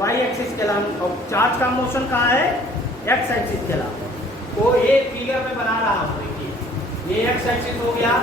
y एक्सिस के अलांग, और चार्ज का मोशन कहाँ है? x एक्सिस के अलांग। तो ये फिगर में बना रहा हूँ, देखिए ये x एक्सिस हो गया,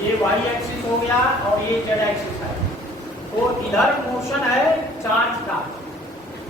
ये y एक्सिस हो गया और ये z एक्सिस है। तो इधर मोशन है चार्ज का,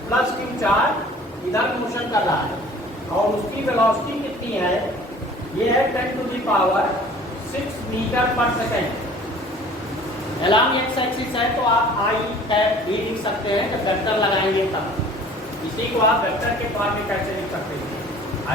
प्लस q चार्ज इधर मोशन कर रहा है और उसकी वेलोसिटी कितनी है? ये है 10⁶ मीटर पर सेकेंड। अलोंग एक्स एक्सिस है तो आप आई कैप भी लिख सकते हैं, तो वेक्टर लगाएंगे तब। इसी को आप वेक्टर के फॉर्म में कैसे लिख सकते हैं?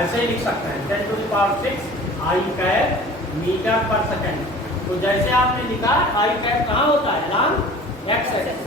ऐसे ही लिख सकते हैं 10⁶ आई कैप मीटर पर सेकेंड। तो जैसे आपने लिखा आई कैप कहाँ होता है? अलोंग एक्स एक्सिस,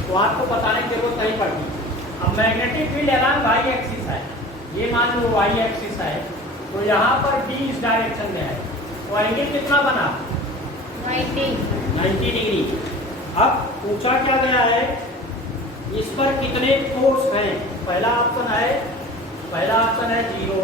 तो आपको बताने की जरूरत नहीं पड़ती। अब magnetic field along Y axis है, ये मान लो वाई एक्सिस है, तो यहाँ पर B इस डायरेक्शन में है, तो एंगल कितना बना? 90 डिग्री। अब पूछा क्या गया है, इस पर कितने फोर्स हैं? पहला ऑप्शन है 0,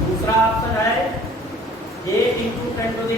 दूसरा ऑप्शन है 8 × 10⁻³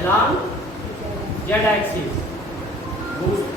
along z एक्सिस।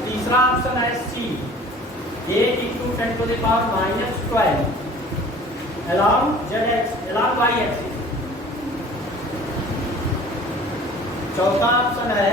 तीसरा ऑप्शन है C 8 × 10⁻² along y axis। चौथा ऑप्शन है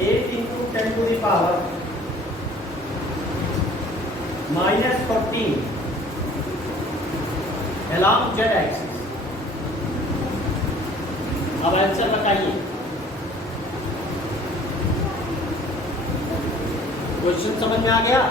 8 × 10⁻⁻14 along z axis। अब आंसर बताइए। क्वेश्चन समझ में आ गया?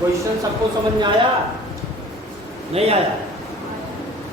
क्वेश्चन सबको समझ में आया? नहीं आया?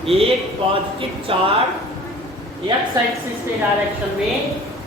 एक पॉजिटिव चार्ज एक्स एक्सिस के डायरेक्शन में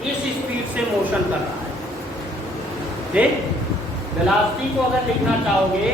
इस स्पीड से मोशन कर रहा है, ठीक? वेलोसिटी को अगर लिखना चाहोगे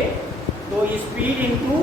तो स्पीड इनटू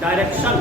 डायरेक्शन,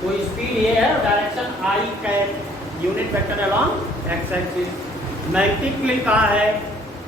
तो स्पीड ये है, direction I cap unit vector along X axis. Magnetic field कहाँ है,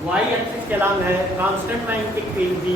वाई एक्सिस के अलॉन्ग है, constant magnetic field B,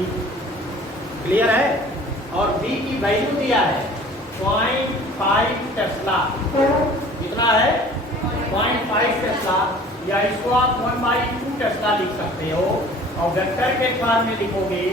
clear है। और बी की वैल्यू दिया है 0.5 टेस्ला, कितना है 0.5 टेस्ला, या इसको आप 1/2 टेस्ला लिख सकते हो। और वेक्टर के फॉर्म में लिखोगे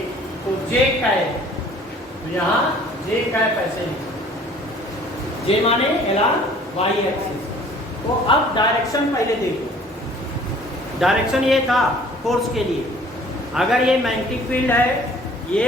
तो जे कैप, तो यहाँ जे कैप ऐसे लिखो, जे माने एलॉन्ग वाई एक्सिस। तो अब डायरेक्शन पहले देखो, डायरेक्शन ये था फोर्स के लिए, अगर ये मैग्नेटिक फील्ड है, ये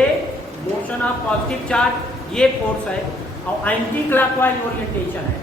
मोशन ऑफ पॉजिटिव चार्ज, ये फोर्स है, और एंटी क्लॉकवाइज ओरिएंटेशन है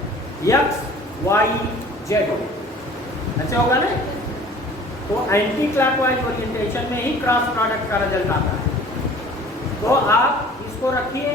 एक्स वाई जेड, ऐसे होगा ना। तो एंटी क्लॉकवाइज ओरिएंटेशन में ही क्रॉस प्रोडक्ट का रिजल्ट आता है। तो आप इसको रखिए,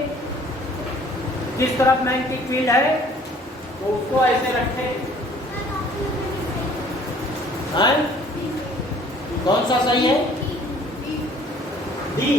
जिस तरफ मैग्नेटिक फील्ड है तो उसको ऐसे रखें, कौन सा सही है, डी,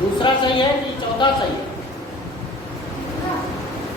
दूसरा सही है कि चौथा सही है,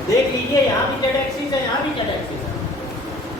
देख लीजिए, यहाँ भी जेड एक्सिस है, यहाँ भी जेड एक्सिस है,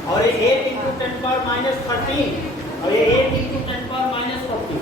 और ये 8 × 10⁻13 और ये 8 × 10⁻14,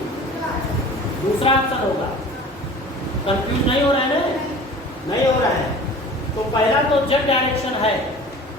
दूसरा ऑप्शन होगा। कंफ्यूज नहीं हो रहा है ना, नहीं हो रहा है। तो पहला तो जेड डायरेक्शन है,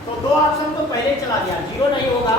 तो दो ऑप्शन तो पहले चला गया, जीरो नहीं होगा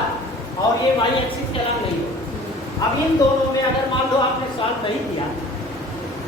और ये वाई एक्सिस के अलग नहीं होगा। अब इन दोनों में अगर मान लो आपने सॉल्व नहीं किया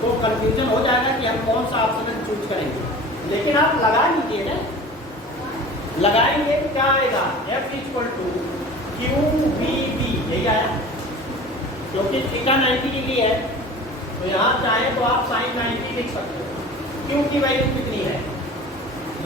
तो कंफ्यूजन हो जाएगा कि हम कौन सा ऑप्शन चूज करेंगे, लेकिन आप लगा लीजिए ना, लगाएंगे क्या आएगा, F = QVB, यही आया, क्योंकि थीटा 90 डिग्री है, तो यहाँ चाहे तो आप sin 90 लिख सकते हो। Q की वैल्यू कितनी है,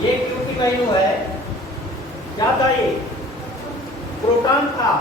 ये Q की वैल्यू है, क्या था ये, प्रोटॉन था,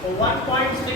तो 1.6 ×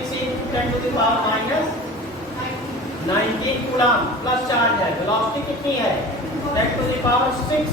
10⁻19 कूलम प्लस चार्ज है, वेलोसिटी कितनी है 10⁻6,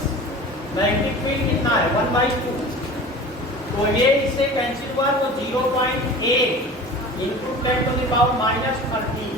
मैग्नेटिक फील्ड कितना है 1/2, तो ये इससे कैंसिल हुआ तो 0.8 × 10⁻30,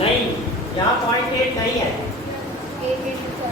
नहीं यहाँ 0.8 नहीं है,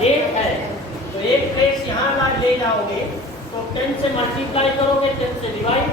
8 है, तो एक प्लेस यहाँ ले जाओगे तो 10 से मल्टीप्लाई करोगे, 10 से डिवाइड,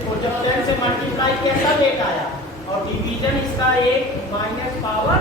तो जब 10 से मल्टीप्लाई किया तब 8 आया, और डिवीजन इसका 1 माइनस पावर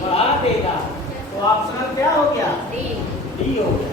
बढ़ा देगा, तो ऑप्शनल क्या हो गया, डी हो गया।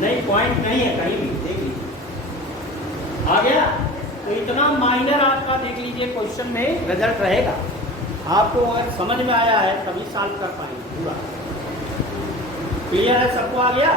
नहीं, पॉइंट नहीं है कहीं भी, देख लीजिए आ गया। तो इतना माइनर आपका देख लीजिए क्वेश्चन में रिजल्ट रहेगा, आपको अगर समझ में आया है तभी सॉल्व कर पाएंगे पूरा। क्लियर है, सबको आ गया।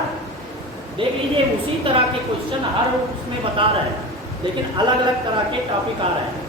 देख लीजिए उसी तरह के क्वेश्चन हर उसमें बता रहे हैं, लेकिन अलग अलग तरह के टॉपिक आ रहे हैं।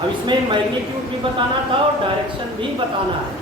अब इसमें मैग्नीट्यूड भी बताना था और डायरेक्शन भी बताना है।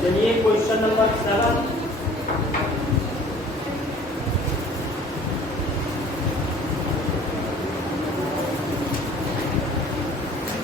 चलिए क्वेश्चन नंबर 7,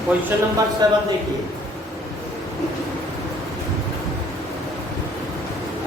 क्वेश्चन नंबर 7 देखिए।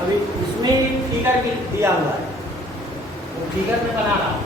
अभी इसमें फिगर भी दिया हुआ है, तो फिगर में बना रहा हूं।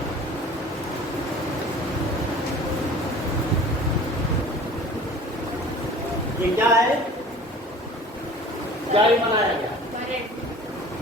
ये क्या है, क्या बनाया गया,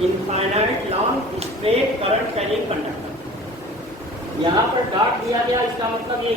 infinite long straight current carrying conductor. यहाँ पर डॉट दिया गया, इसका मतलब ये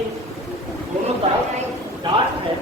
दोनों तरफ डॉट है,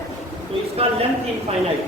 तो इसका लेंथ इनफाइनाइट,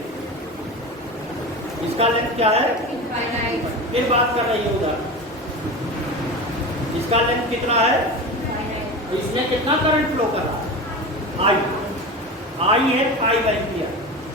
इसका लेंथ क्या है इनफाइनाइट। फिर बात कर रही है उधर, इसका लेंथ कितना है, तो इसमें कितना करंट फ्लो कर रहा है, आई है 5 एम्पियर,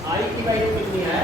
आई की वैल्यू कितनी है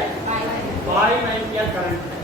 5 एम्पियर करंट है।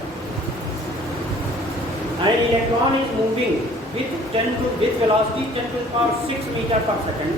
And electron is moving with velocity 10 to the power 6 meter per second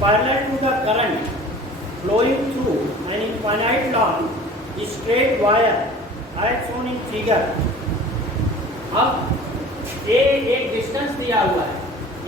parallel to the current flowing through an infinite long straight wire as shown in figure। अब ए एक डिस्टेंस दिया हुआ है,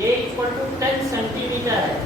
ए इक्वल टू 10 सेंटीमीटर है,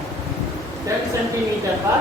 10 सेंटीमीटर पर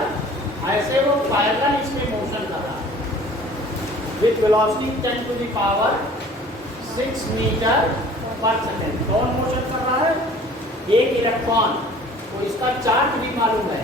ऐसे वो पैरेलल इसमें मोशन कर रहा है with velocity 10 to the power 6 metre पर सेकेंड। कौन मोशन कर रहा है? एक इलेक्ट्रॉन। तो इसका चार्ज भी मालूम है,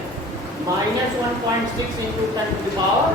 -1.6 into 10 to the power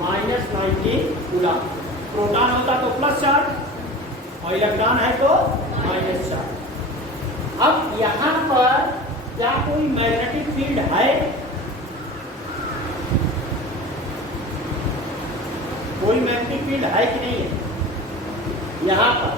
-19 coulomb. Proton होता तो प्लस चार्ज और इलेक्ट्रॉन है तो माइनस चार्ज। अब यहाँ पर क्या कोई मैग्नेटिक फील्ड है? कोई मैग्नेटिक फील्ड है कि नहीं है? यहाँ पर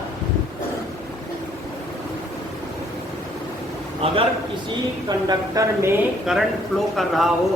अगर किसी कंडक्टर में करंट फ्लो कर रहा हो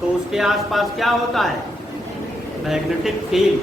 तो उसके आसपास क्या होता है? Magnetic field.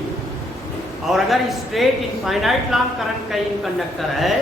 और अगर स्ट्रेट इनफाइनाइट लॉन्ग करंट का इन कंडक्टर है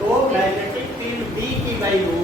तो मैग्नेटिक फील्ड B की वैल्यू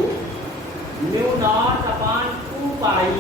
μ0/2 पाई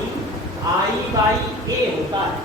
I/A होता है।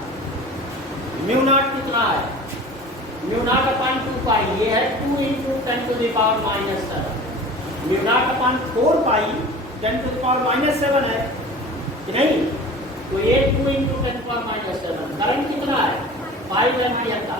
μ0 कितना है? μ0/2 पाई ये है 2 into 10 to the power -7। μ0/4 pi 10 to the power -7 है कि नहीं? तो ये 2 इंटू 10 पावर -7। करंट कितना है? 5 एम्पियर का।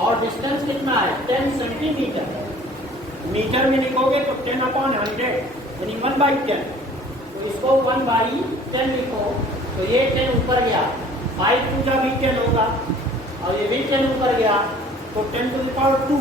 और डिस्टेंस कितना है? 10 सेंटीमीटर। मीटर में लिखोगे तो 10/100 यानी 1/10। तो इसको 1/10 लिखो तो ये 10 ऊपर गया, 5 पूजा भी 10 होगा और ये भी 10 ऊपर गया तो 10 टू द पावर 2।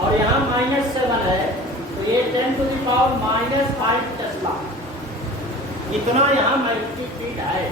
और यहाँ -7 है तो ये 10 टू द पावर -5 टेस्ला। इतना यहाँ मैग्नेटिक फील्ड है।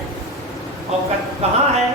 और कहाँ है?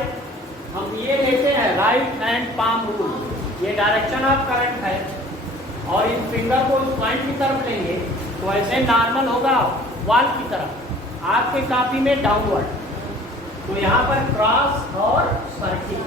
हम ये लेते हैं राइट हैंड पाम रूल। ये डायरेक्शन ऑफ करंट है और इन फिंगर को इस पॉइंट की तरफ लेंगे तो ऐसे नॉर्मल होगा वॉल की तरफ, आपके कॉपी में डाउनवर्ड। तो यहाँ पर क्रॉस और सर्किल।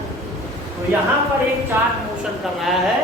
तो यहाँ पर एक चार्ज मोशन कर रहा है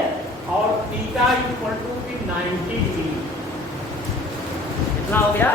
और थीटा इक्वल टू 90 डिग्री। कितना हो गया?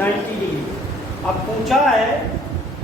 90 डिग्री। अब पूछा है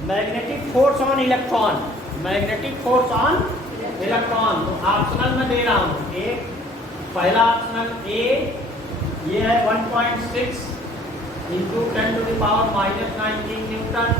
magnetic force on electron. Magnetic force on electron तो ऑप्शनल में दे रहा हूँ। एक पहला ऑप्शनल ए ये है 1.6 into 10 to the power -19 newton.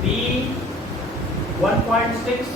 B 1.6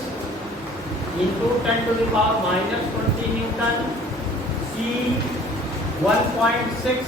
into 10 to the power -20 newton. C 1.6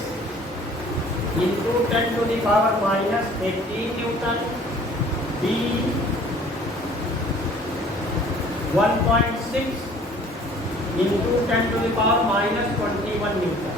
into 10 to the power -18 newton. D 1.6 into 10 to the power -21 newton.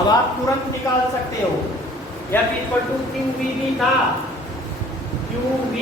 अब आप तुरंत निकाल सकते हो। F इक्वल टू QVB था, QVB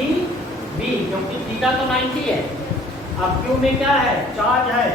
क्योंकि थीटा तो 90 है। अब Q में क्या है? चार्ज है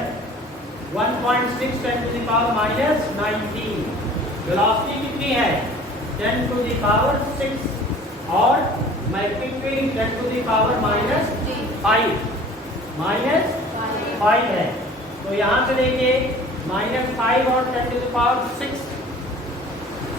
1.6 10 टू द पावर -19। वेलोसिटी कितनी है? 10 टू द पावर 6 और magnetic field 10 to the power -5 है। तो यहाँ से देखिए -5 और 10 टू द पावर 6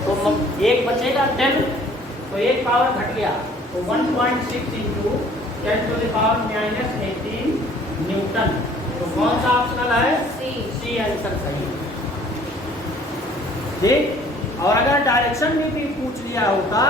तो एक बचेगा 10 तो एक पावर घट गया तो 1.6 into 10 to the power -18 newton. तो कौन सा ऑप्शनल है? सी आंसर सही। ठीक। और अगर डायरेक्शन में भी पूछ लिया होता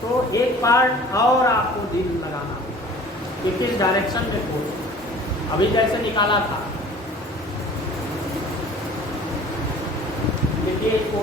तो एक पार्ट और आपको दिल लगाना होगा कि किस डायरेक्शन में पूछ। अभी जैसे निकाला था देखिए इसको,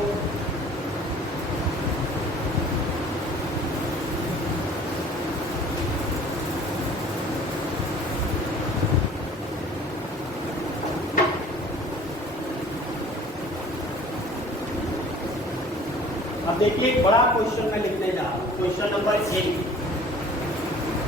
अब देखिए एक बड़ा क्वेश्चन मैं लिखने जा रहा हूँ, क्वेश्चन नंबर 1।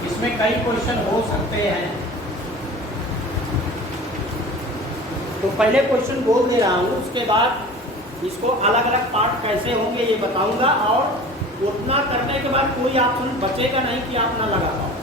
इसमें कई क्वेश्चन हो सकते हैं तो पहले क्वेश्चन बोल दे रहा हूँ, उसके बाद इसको अलग अलग पार्ट कैसे होंगे ये बताऊंगा और उतना करने के बाद कोई ऑप्शन बचेगा नहीं कि आप ना लगा पाओ।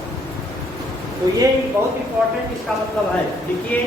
तो ये बहुत इंपॉर्टेंट इसका मतलब है। देखिए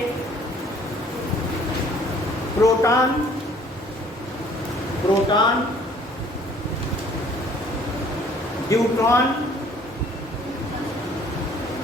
proton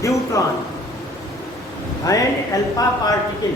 neutron and alpha particle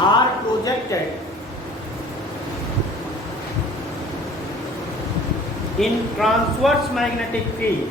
are projected in transverse magnetic field.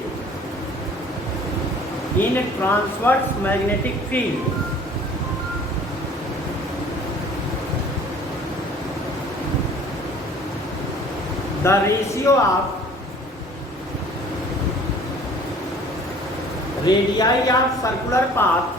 In transverse magnetic field, the ratio of radii of circular path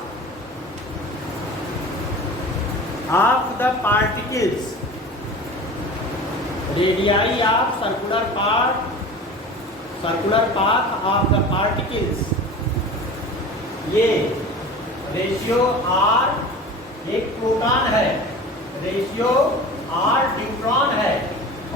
of the particles, radii of circular path of the particles, ये रेशियो आर एक प्रोटॉन है, रेशियो आर न्यूट्रॉन है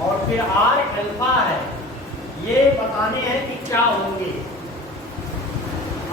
और फिर आर अल्फा है, ये बताने हैं कि क्या होंगे।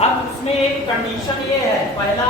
अब उसमें एक कंडीशन ये है, पहला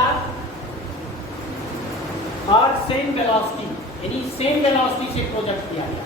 और सेम वेलोसिटी, यानी सेम वेलोसिटी से प्रोजेक्ट किया गया,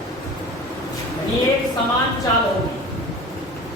यानी एक समान चाल होगी,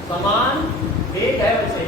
समान वेग है वैसे,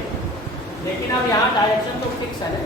लेकिन अब यहाँ डायरेक्शन तो फिक्स है ना,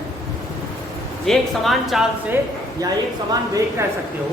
एक समान चाल से या एक समान वेग कह सकते हो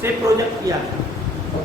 से प्रोजेक्ट किया गया,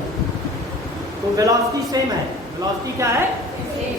तो वेलोसिटी सेम है। वेलोसिटी क्या है?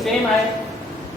सेम है।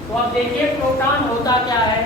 तो अब देखिए प्रोटॉन होता क्या है,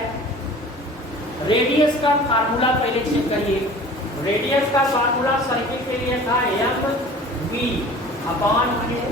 रेडियस का फार्मूला पहले चेक करिए। रेडियस का फार्मूला सर्किट के लिए था एम वी अपॉन क्यू,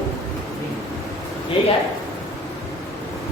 यही है,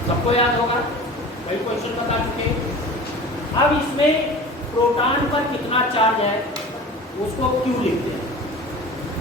सबको याद होगा, वही क्वेश्चन बता चुके। अब इसमें प्रोटॉन पर कितना चार्ज है उसको क्यू लिखते हैं।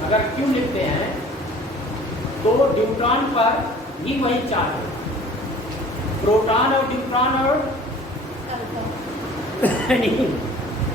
अगर क्यू लिखते हैं तो न्यूट्रॉन पर भी वही चार्ज है, प्रोटॉन और न्यूट्रॉन और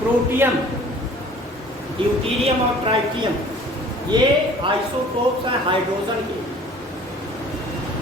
प्रोटियम, ड्यूटेरियम और ट्राइटियम, ये आइसोटोप्स हैं हाइड्रोजन के।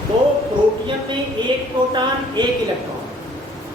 तो प्रोटियम में एक प्रोटॉन एक इलेक्ट्रॉन,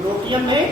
प्रोटियम में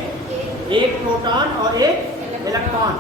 एक प्रोटॉन और एक इलेक्ट्रॉन,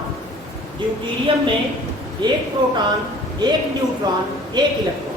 ड्यूटेरियम में एक प्रोटॉन एक न्यूट्रॉन एक इलेक्ट्रॉन,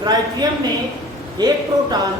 ट्राइटियम में एक प्रोटॉन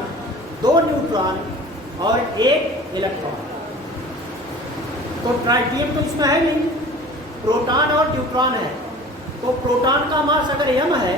दो न्यूट्रॉन और एक इलेक्ट्रॉन। तो ट्राइटियम तो इसमें है नहीं, प्रोटॉन और न्यूट्रॉन है, तो प्रोटॉन का मास अगर m है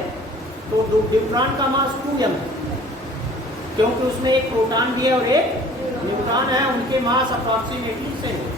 तो न्यूट्रॉन का मास 2m है, क्योंकि उसमें एक प्रोटॉन भी है और एक न्यूट्रॉन है, उनके मास अप्रॉक्सीमेटली सेम है,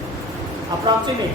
अप्रॉक्सीमेट।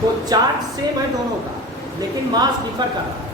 तो चार्ज सेम है दोनों का, लेकिन मास डिफर कर रहा है।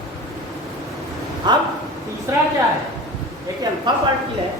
अब तीसरा क्या है, एक अल्फा पार्टिकल है,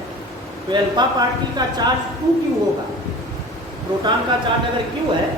तो अल्फा पार्टिकल का चार्ज 2q होगा। प्रोटॉन का चार्ज अगर q है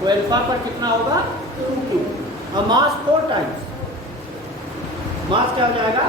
तो अल्फा पर कितना होगा 2q, और मास 4 टाइम्स, मास क्या हो जाएगा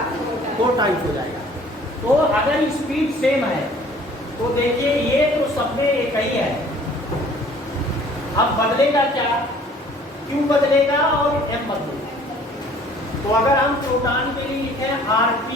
4 टाइम्स हो जाएगा। तो अगर स्पीड सेम है तो देखिए ये तो सब में एक ही है, अब बदलेगा क्या, q बदलेगा और m बदलेगा। तो अगर हम प्रोटॉन के लिए लिखें RP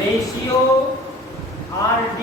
ratio RD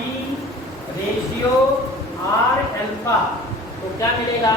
ratio R alpha, तो क्या मिलेगा,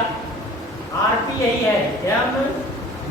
RP यही है m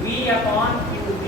v upon QV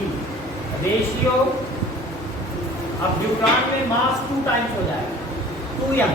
ratio. अब न्यूट्रॉन में मास 2 टाइम्स हो जाएगा 2m,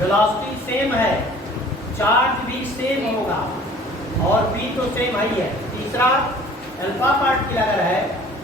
वेलोसिटी सेम है, चार्ज भी सेम होगा और v तो सेम ही है। तीसरा अल्फा पार्टिकल अगर है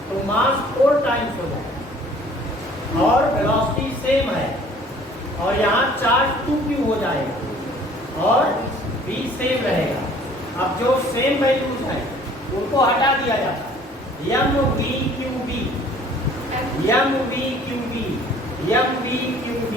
तो मास 4 टाइम्स हो जाएगा और वेलोसिटी सेम है, और यहाँ चार्ज 2q हो जाएगा और v सेम रहेगा। अब जो सेम वैल्यूज है उनको हटा दिया जाता है, m v q v m v q v m v q v,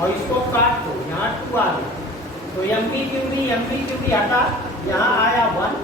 और इसको काट दो, यहाँ 2 आ गया, तो m v q v हटा, यहाँ आया 1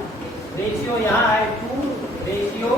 रेशियो, यहाँ आए 2 रेशियो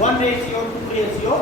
1 रेशियो 2 रेशियो,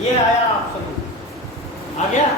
ये आया ऑप्शन आ गया।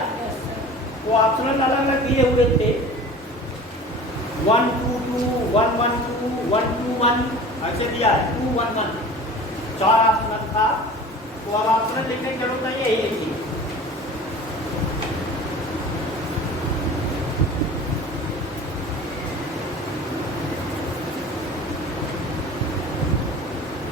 तो ऑप्शनल अलग अलग दिए हुए थे, 1 2 2 1 1 2 1 2 1 ऐसे दिया है, 2 1 1 4 ऑप्शनल था। तो अब ऑप्शनल लिखने की जरूरत नहीं है, यही लिखिए।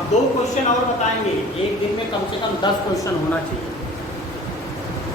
अब 2 क्वेश्चन और बताएंगे, एक दिन में कम से कम 10 क्वेश्चन होना चाहिए,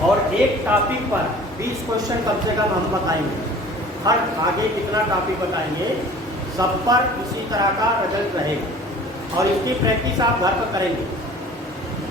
और एक टॉपिक पर 20 क्वेश्चन कम से कम हम बताएंगे। हर आगे कितना टॉपिक बताएंगे सब पर इसी तरह का रिजल्ट रहेगा, और इसकी प्रैक्टिस आप घर पर करेंगे।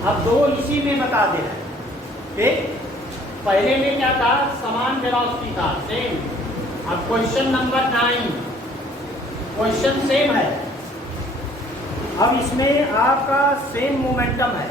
अब 2 इसी में बता दे रहे हैं। ठीक, पहले में क्या था, समान वेलोसिटी था, सेम। अब क्वेश्चन नंबर 9 क्वेश्चन सेम है, अब इसमें आपका सेम मोमेंटम है,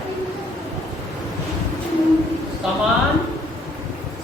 समान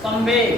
संवेग,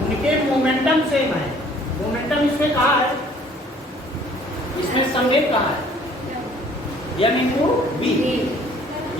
उनके मोमेंटम सेम है। मोमेंटम इसमें कहाँ है, इसमें संवेग कहाँ है, m into B.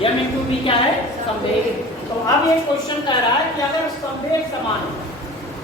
m into B क्या है, संवेग। तो अब ये क्वेश्चन कह रहा है कि अगर संवेग समान है,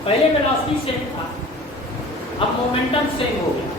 पहले वेलोसिटी सेम था, अब मोमेंटम सेम हो गया,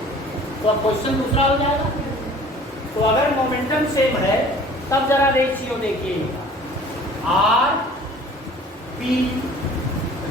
तो अब क्वेश्चन दूसरा हो जाएगा। तो अगर मोमेंटम सेम है तब जरा रेशियो देखिए, R P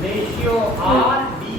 ratio R B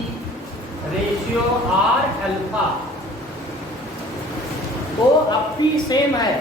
ratio R alpha. तो अब पी सेम है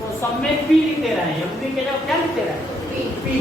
तो सब में पी लिखते रहे, एम बी के जगह क्या लिखते रहे, पी।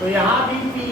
तो यहाँ भी पी,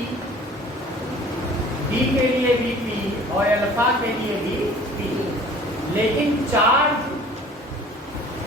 बी के लिए भी पी और अल्फा के लिए भी पी। लेकिन चार्ज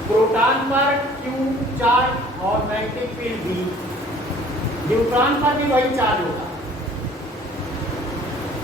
प्रोटॉन पर क्यू चार्ज और मैग्नेटिक फील्ड भी, न्यूट्रॉन पर भी वही चार्ज होगा,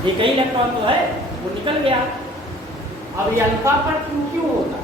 एक ही इलेक्ट्रॉन तो है वो निकल गया। अब ये अल्फा पर क्यू क्यों होगा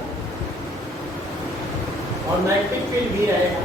और मैग्नेटिक फील्ड भी रहेगा।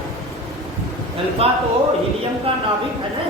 अल्फा तो हीलियम का नाभिक है ना,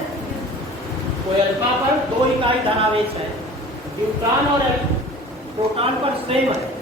तो अल्फा पर 2 इकाई धनावेश है, न्यूट्रॉन और प्रोटॉन पर सेम है,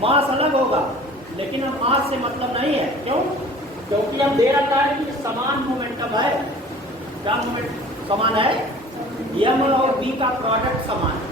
मास अलग होगा, लेकिन अब मास से मतलब नहीं है। क्यों? क्योंकि हम दे रखा है कि समान मोमेंटम है। क्या मोमेंट समान है, m और v का प्रोडक्ट समान है।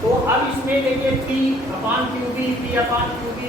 तो अब इसमें देखिए p upon Q B, p upon Q B,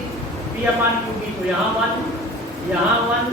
p upon Q B, तो यहाँ 1 यहाँ 1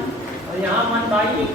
और यहाँ 1/8।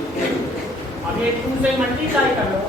अब ये 2 से मल्टीप्लाई कर लो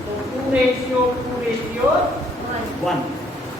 तो 2 रेशियो 1।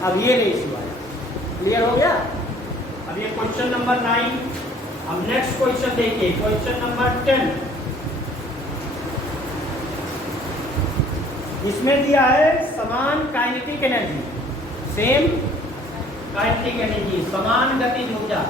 अब ये रेशियो है, क्लियर हो गया। अब ये क्वेश्चन नंबर 9। अब नेक्स्ट क्वेश्चन देखिए, क्वेश्चन नंबर 10। इसमें दिया है समान kinetic energy, same kinetic energy, समान गतिज ऊर्जा,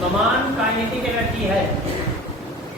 समान काइनेटिक एनर्जी है।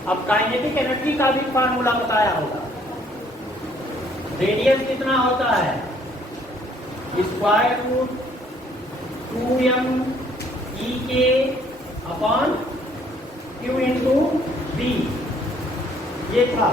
अब काइनेटिक एनर्जी का भी फार्मूला बताया होगा, रेडियस कितना होता है, स्क्वायर रूट 2m e के अपॉन q इंटू बी, ये था।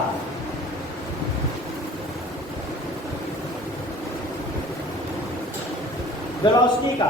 वेलोसिटी का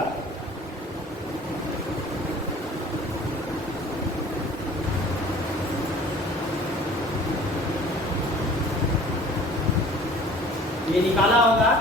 ये निकाला होगा,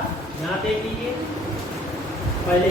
यहाँ देख लीजिए पहले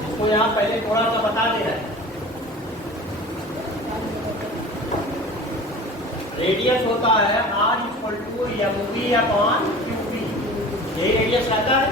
इसको, यहाँ पहले थोड़ा सा बता दे रहा है। रेडियस होता है r = mv अपॉन qb, यही रेडियस रहता है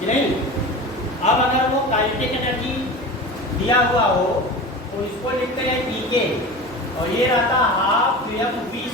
कि नहीं। अब अगर वो काइनेटिक एनर्जी दिया हुआ हो तो इसको लिखते हैं pk, और ये रहता हाफ mv²।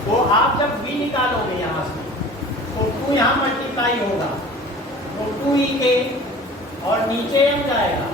तो आप जब v निकालोगे यहाँ से तो 2 यहाँ मल्टीप्लाई होगा, तो 2ek और नीचे m जाएगा,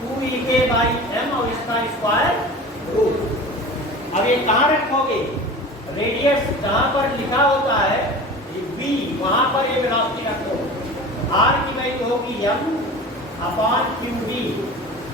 2ek/m और इसका स्क्वायर रूट। अब ये कहाँ रखोगे, रेडियस जहाँ पर लिखा होता है v, वहाँ पर ये वेलोसिटी रखो। r की वैल्यू होगी m अपॉन qd,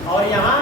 और यहाँ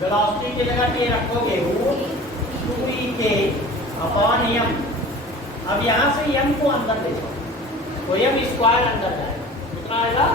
वेलोसिटी की जगह ये रखोगे रूट 2ek अपॉन m। अब यहाँ से m को अंदर ले जाओ तो m² अंदर जाएगा, कितना आएगा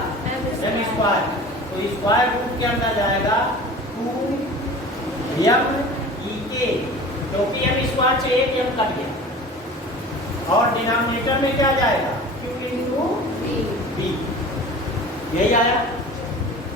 m², तो स्क्वायर रूट के अंदर जाएगा 2m ek, क्योंकि m² से एक m कट गया, और डिनोमिनेटर में क्या जाएगा q इंटू b, यही आया।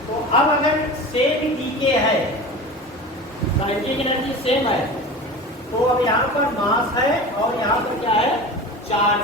तो अब अगर सेम dk है, काइनेटिक एनर्जी सेम है, तो अब यहाँ पर मास है और यहाँ पर क्या है, चार्ज।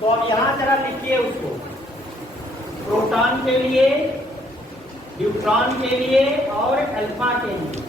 तो अब यहाँ जरा लिखिए उसको, प्रोटॉन के लिए, न्यूट्रॉन के लिए और अल्फा के लिए।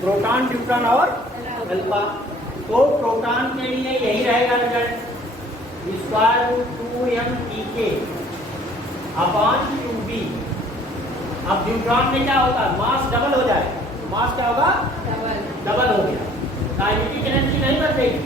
प्रोटॉन, न्यूट्रॉन और अल्फा। तो प्रोटॉन के लिए यही रहेगा result, square root 2m upon qb। अब न्यूट्रॉन में क्या होगा, मास डबल हो जाए, मास क्या होगा, डबल हो गया, काइनेटिक एनर्जी नहीं बदलेगी,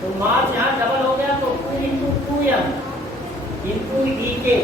तो मास यहाँ डबल हो गया, तो 2 × 2m × E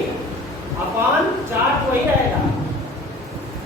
अपॉन चार्ज वही रहेगा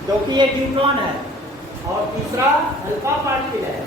क्योंकि ये न्यूट्रॉन है और तीसरा अल्फा पार्टिकल है,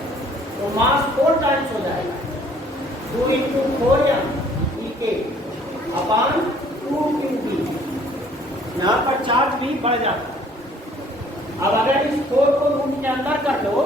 तो मास 4 टाइम्स हो जाएगा, 2 × 4m अपॉन 2qb। यहाँ पर चार्ज भी बढ़ जाता है। अब अगर इस 4 को रूट के अंदर कर दो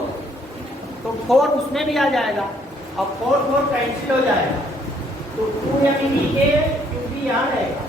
तो 4 उसमें भी आ जाएगा, अब 4 कैंसिल हो जाएगा, तो 2m qb यहाँ रहेगा,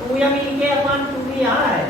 2m अपॉन qb यहाँ है,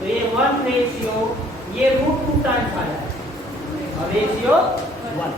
तो ये 1 रेशियो, ये रूट 2 टाइम्स आ जाएगा और रेशियो 1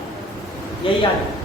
यही आ जाएगा।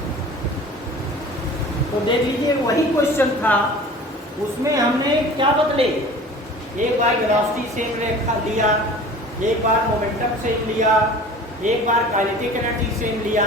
तो देख लीजिए वही क्वेश्चन था, उसमें हमने क्या बदले, एक बार वेलोसिटी सेम रेखा लिया, एक बार मोमेंटम सेम लिया, एक बार काइनेटिक एनर्जी सेम लिया।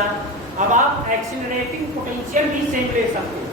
अब आप एक्सीलरेटिंग पोटेंशियल भी सेम ले सकते हो,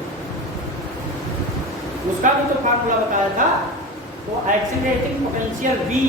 उसका भी तो फार्मूला बताया था। तो accelerating potential V,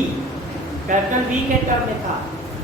capital V के टर्म में था,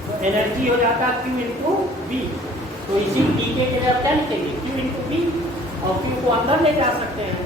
तो एनर्जी हो जाता Q × V। तो इसी D के लिए आप क्या लिखेंगे, Q × V, और Q को अंदर ले जा सकते हैं,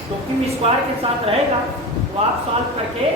तो Q स्क्वायर के साथ रहेगा, तो आप सॉल्व करके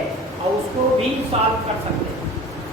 और उसको भी सॉल्व कर सकते हैं,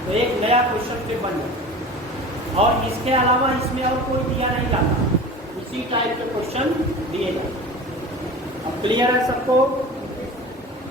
तो एक नया क्वेश्चन से बन जाए। और इसके अलावा इसमें और कोई दिया नहीं जाता, इसी टाइप के क्वेश्चन दिए जाते। अब क्लियर है सबको?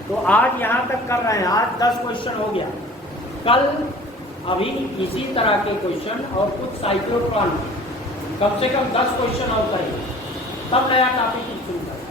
तो आज यहाँ तक कर रहे हैं, आज 10 क्वेश्चन हो गया, कल अभी इसी तरह के क्वेश्चन और कुछ साइक्लोट्रॉन कम से कम 10 क्वेश्चन और करेंगे, तब नया टॉपिक शुरू करें।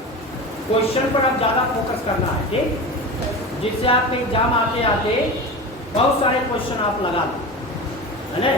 क्वेश्चन पर अब ज़्यादा फोकस करना है, ठीक, जिससे आपके एग्जाम आते आते बहुत सारे क्वेश्चन आप लगा दें, है ना।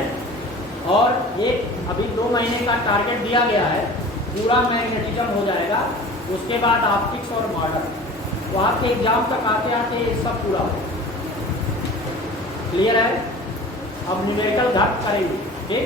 और एक अभी 2 महीने का टारगेट दिया गया है, पूरा मैग्नेटिज्म हो जाएगा, उसके बाद ऑप्टिक्स और मॉडल, तो आपके एग्जाम तक आते आते ये सब पूरा हो। क्लियर है? अब न्यूमेरिकल घट करेंगे, ठीक।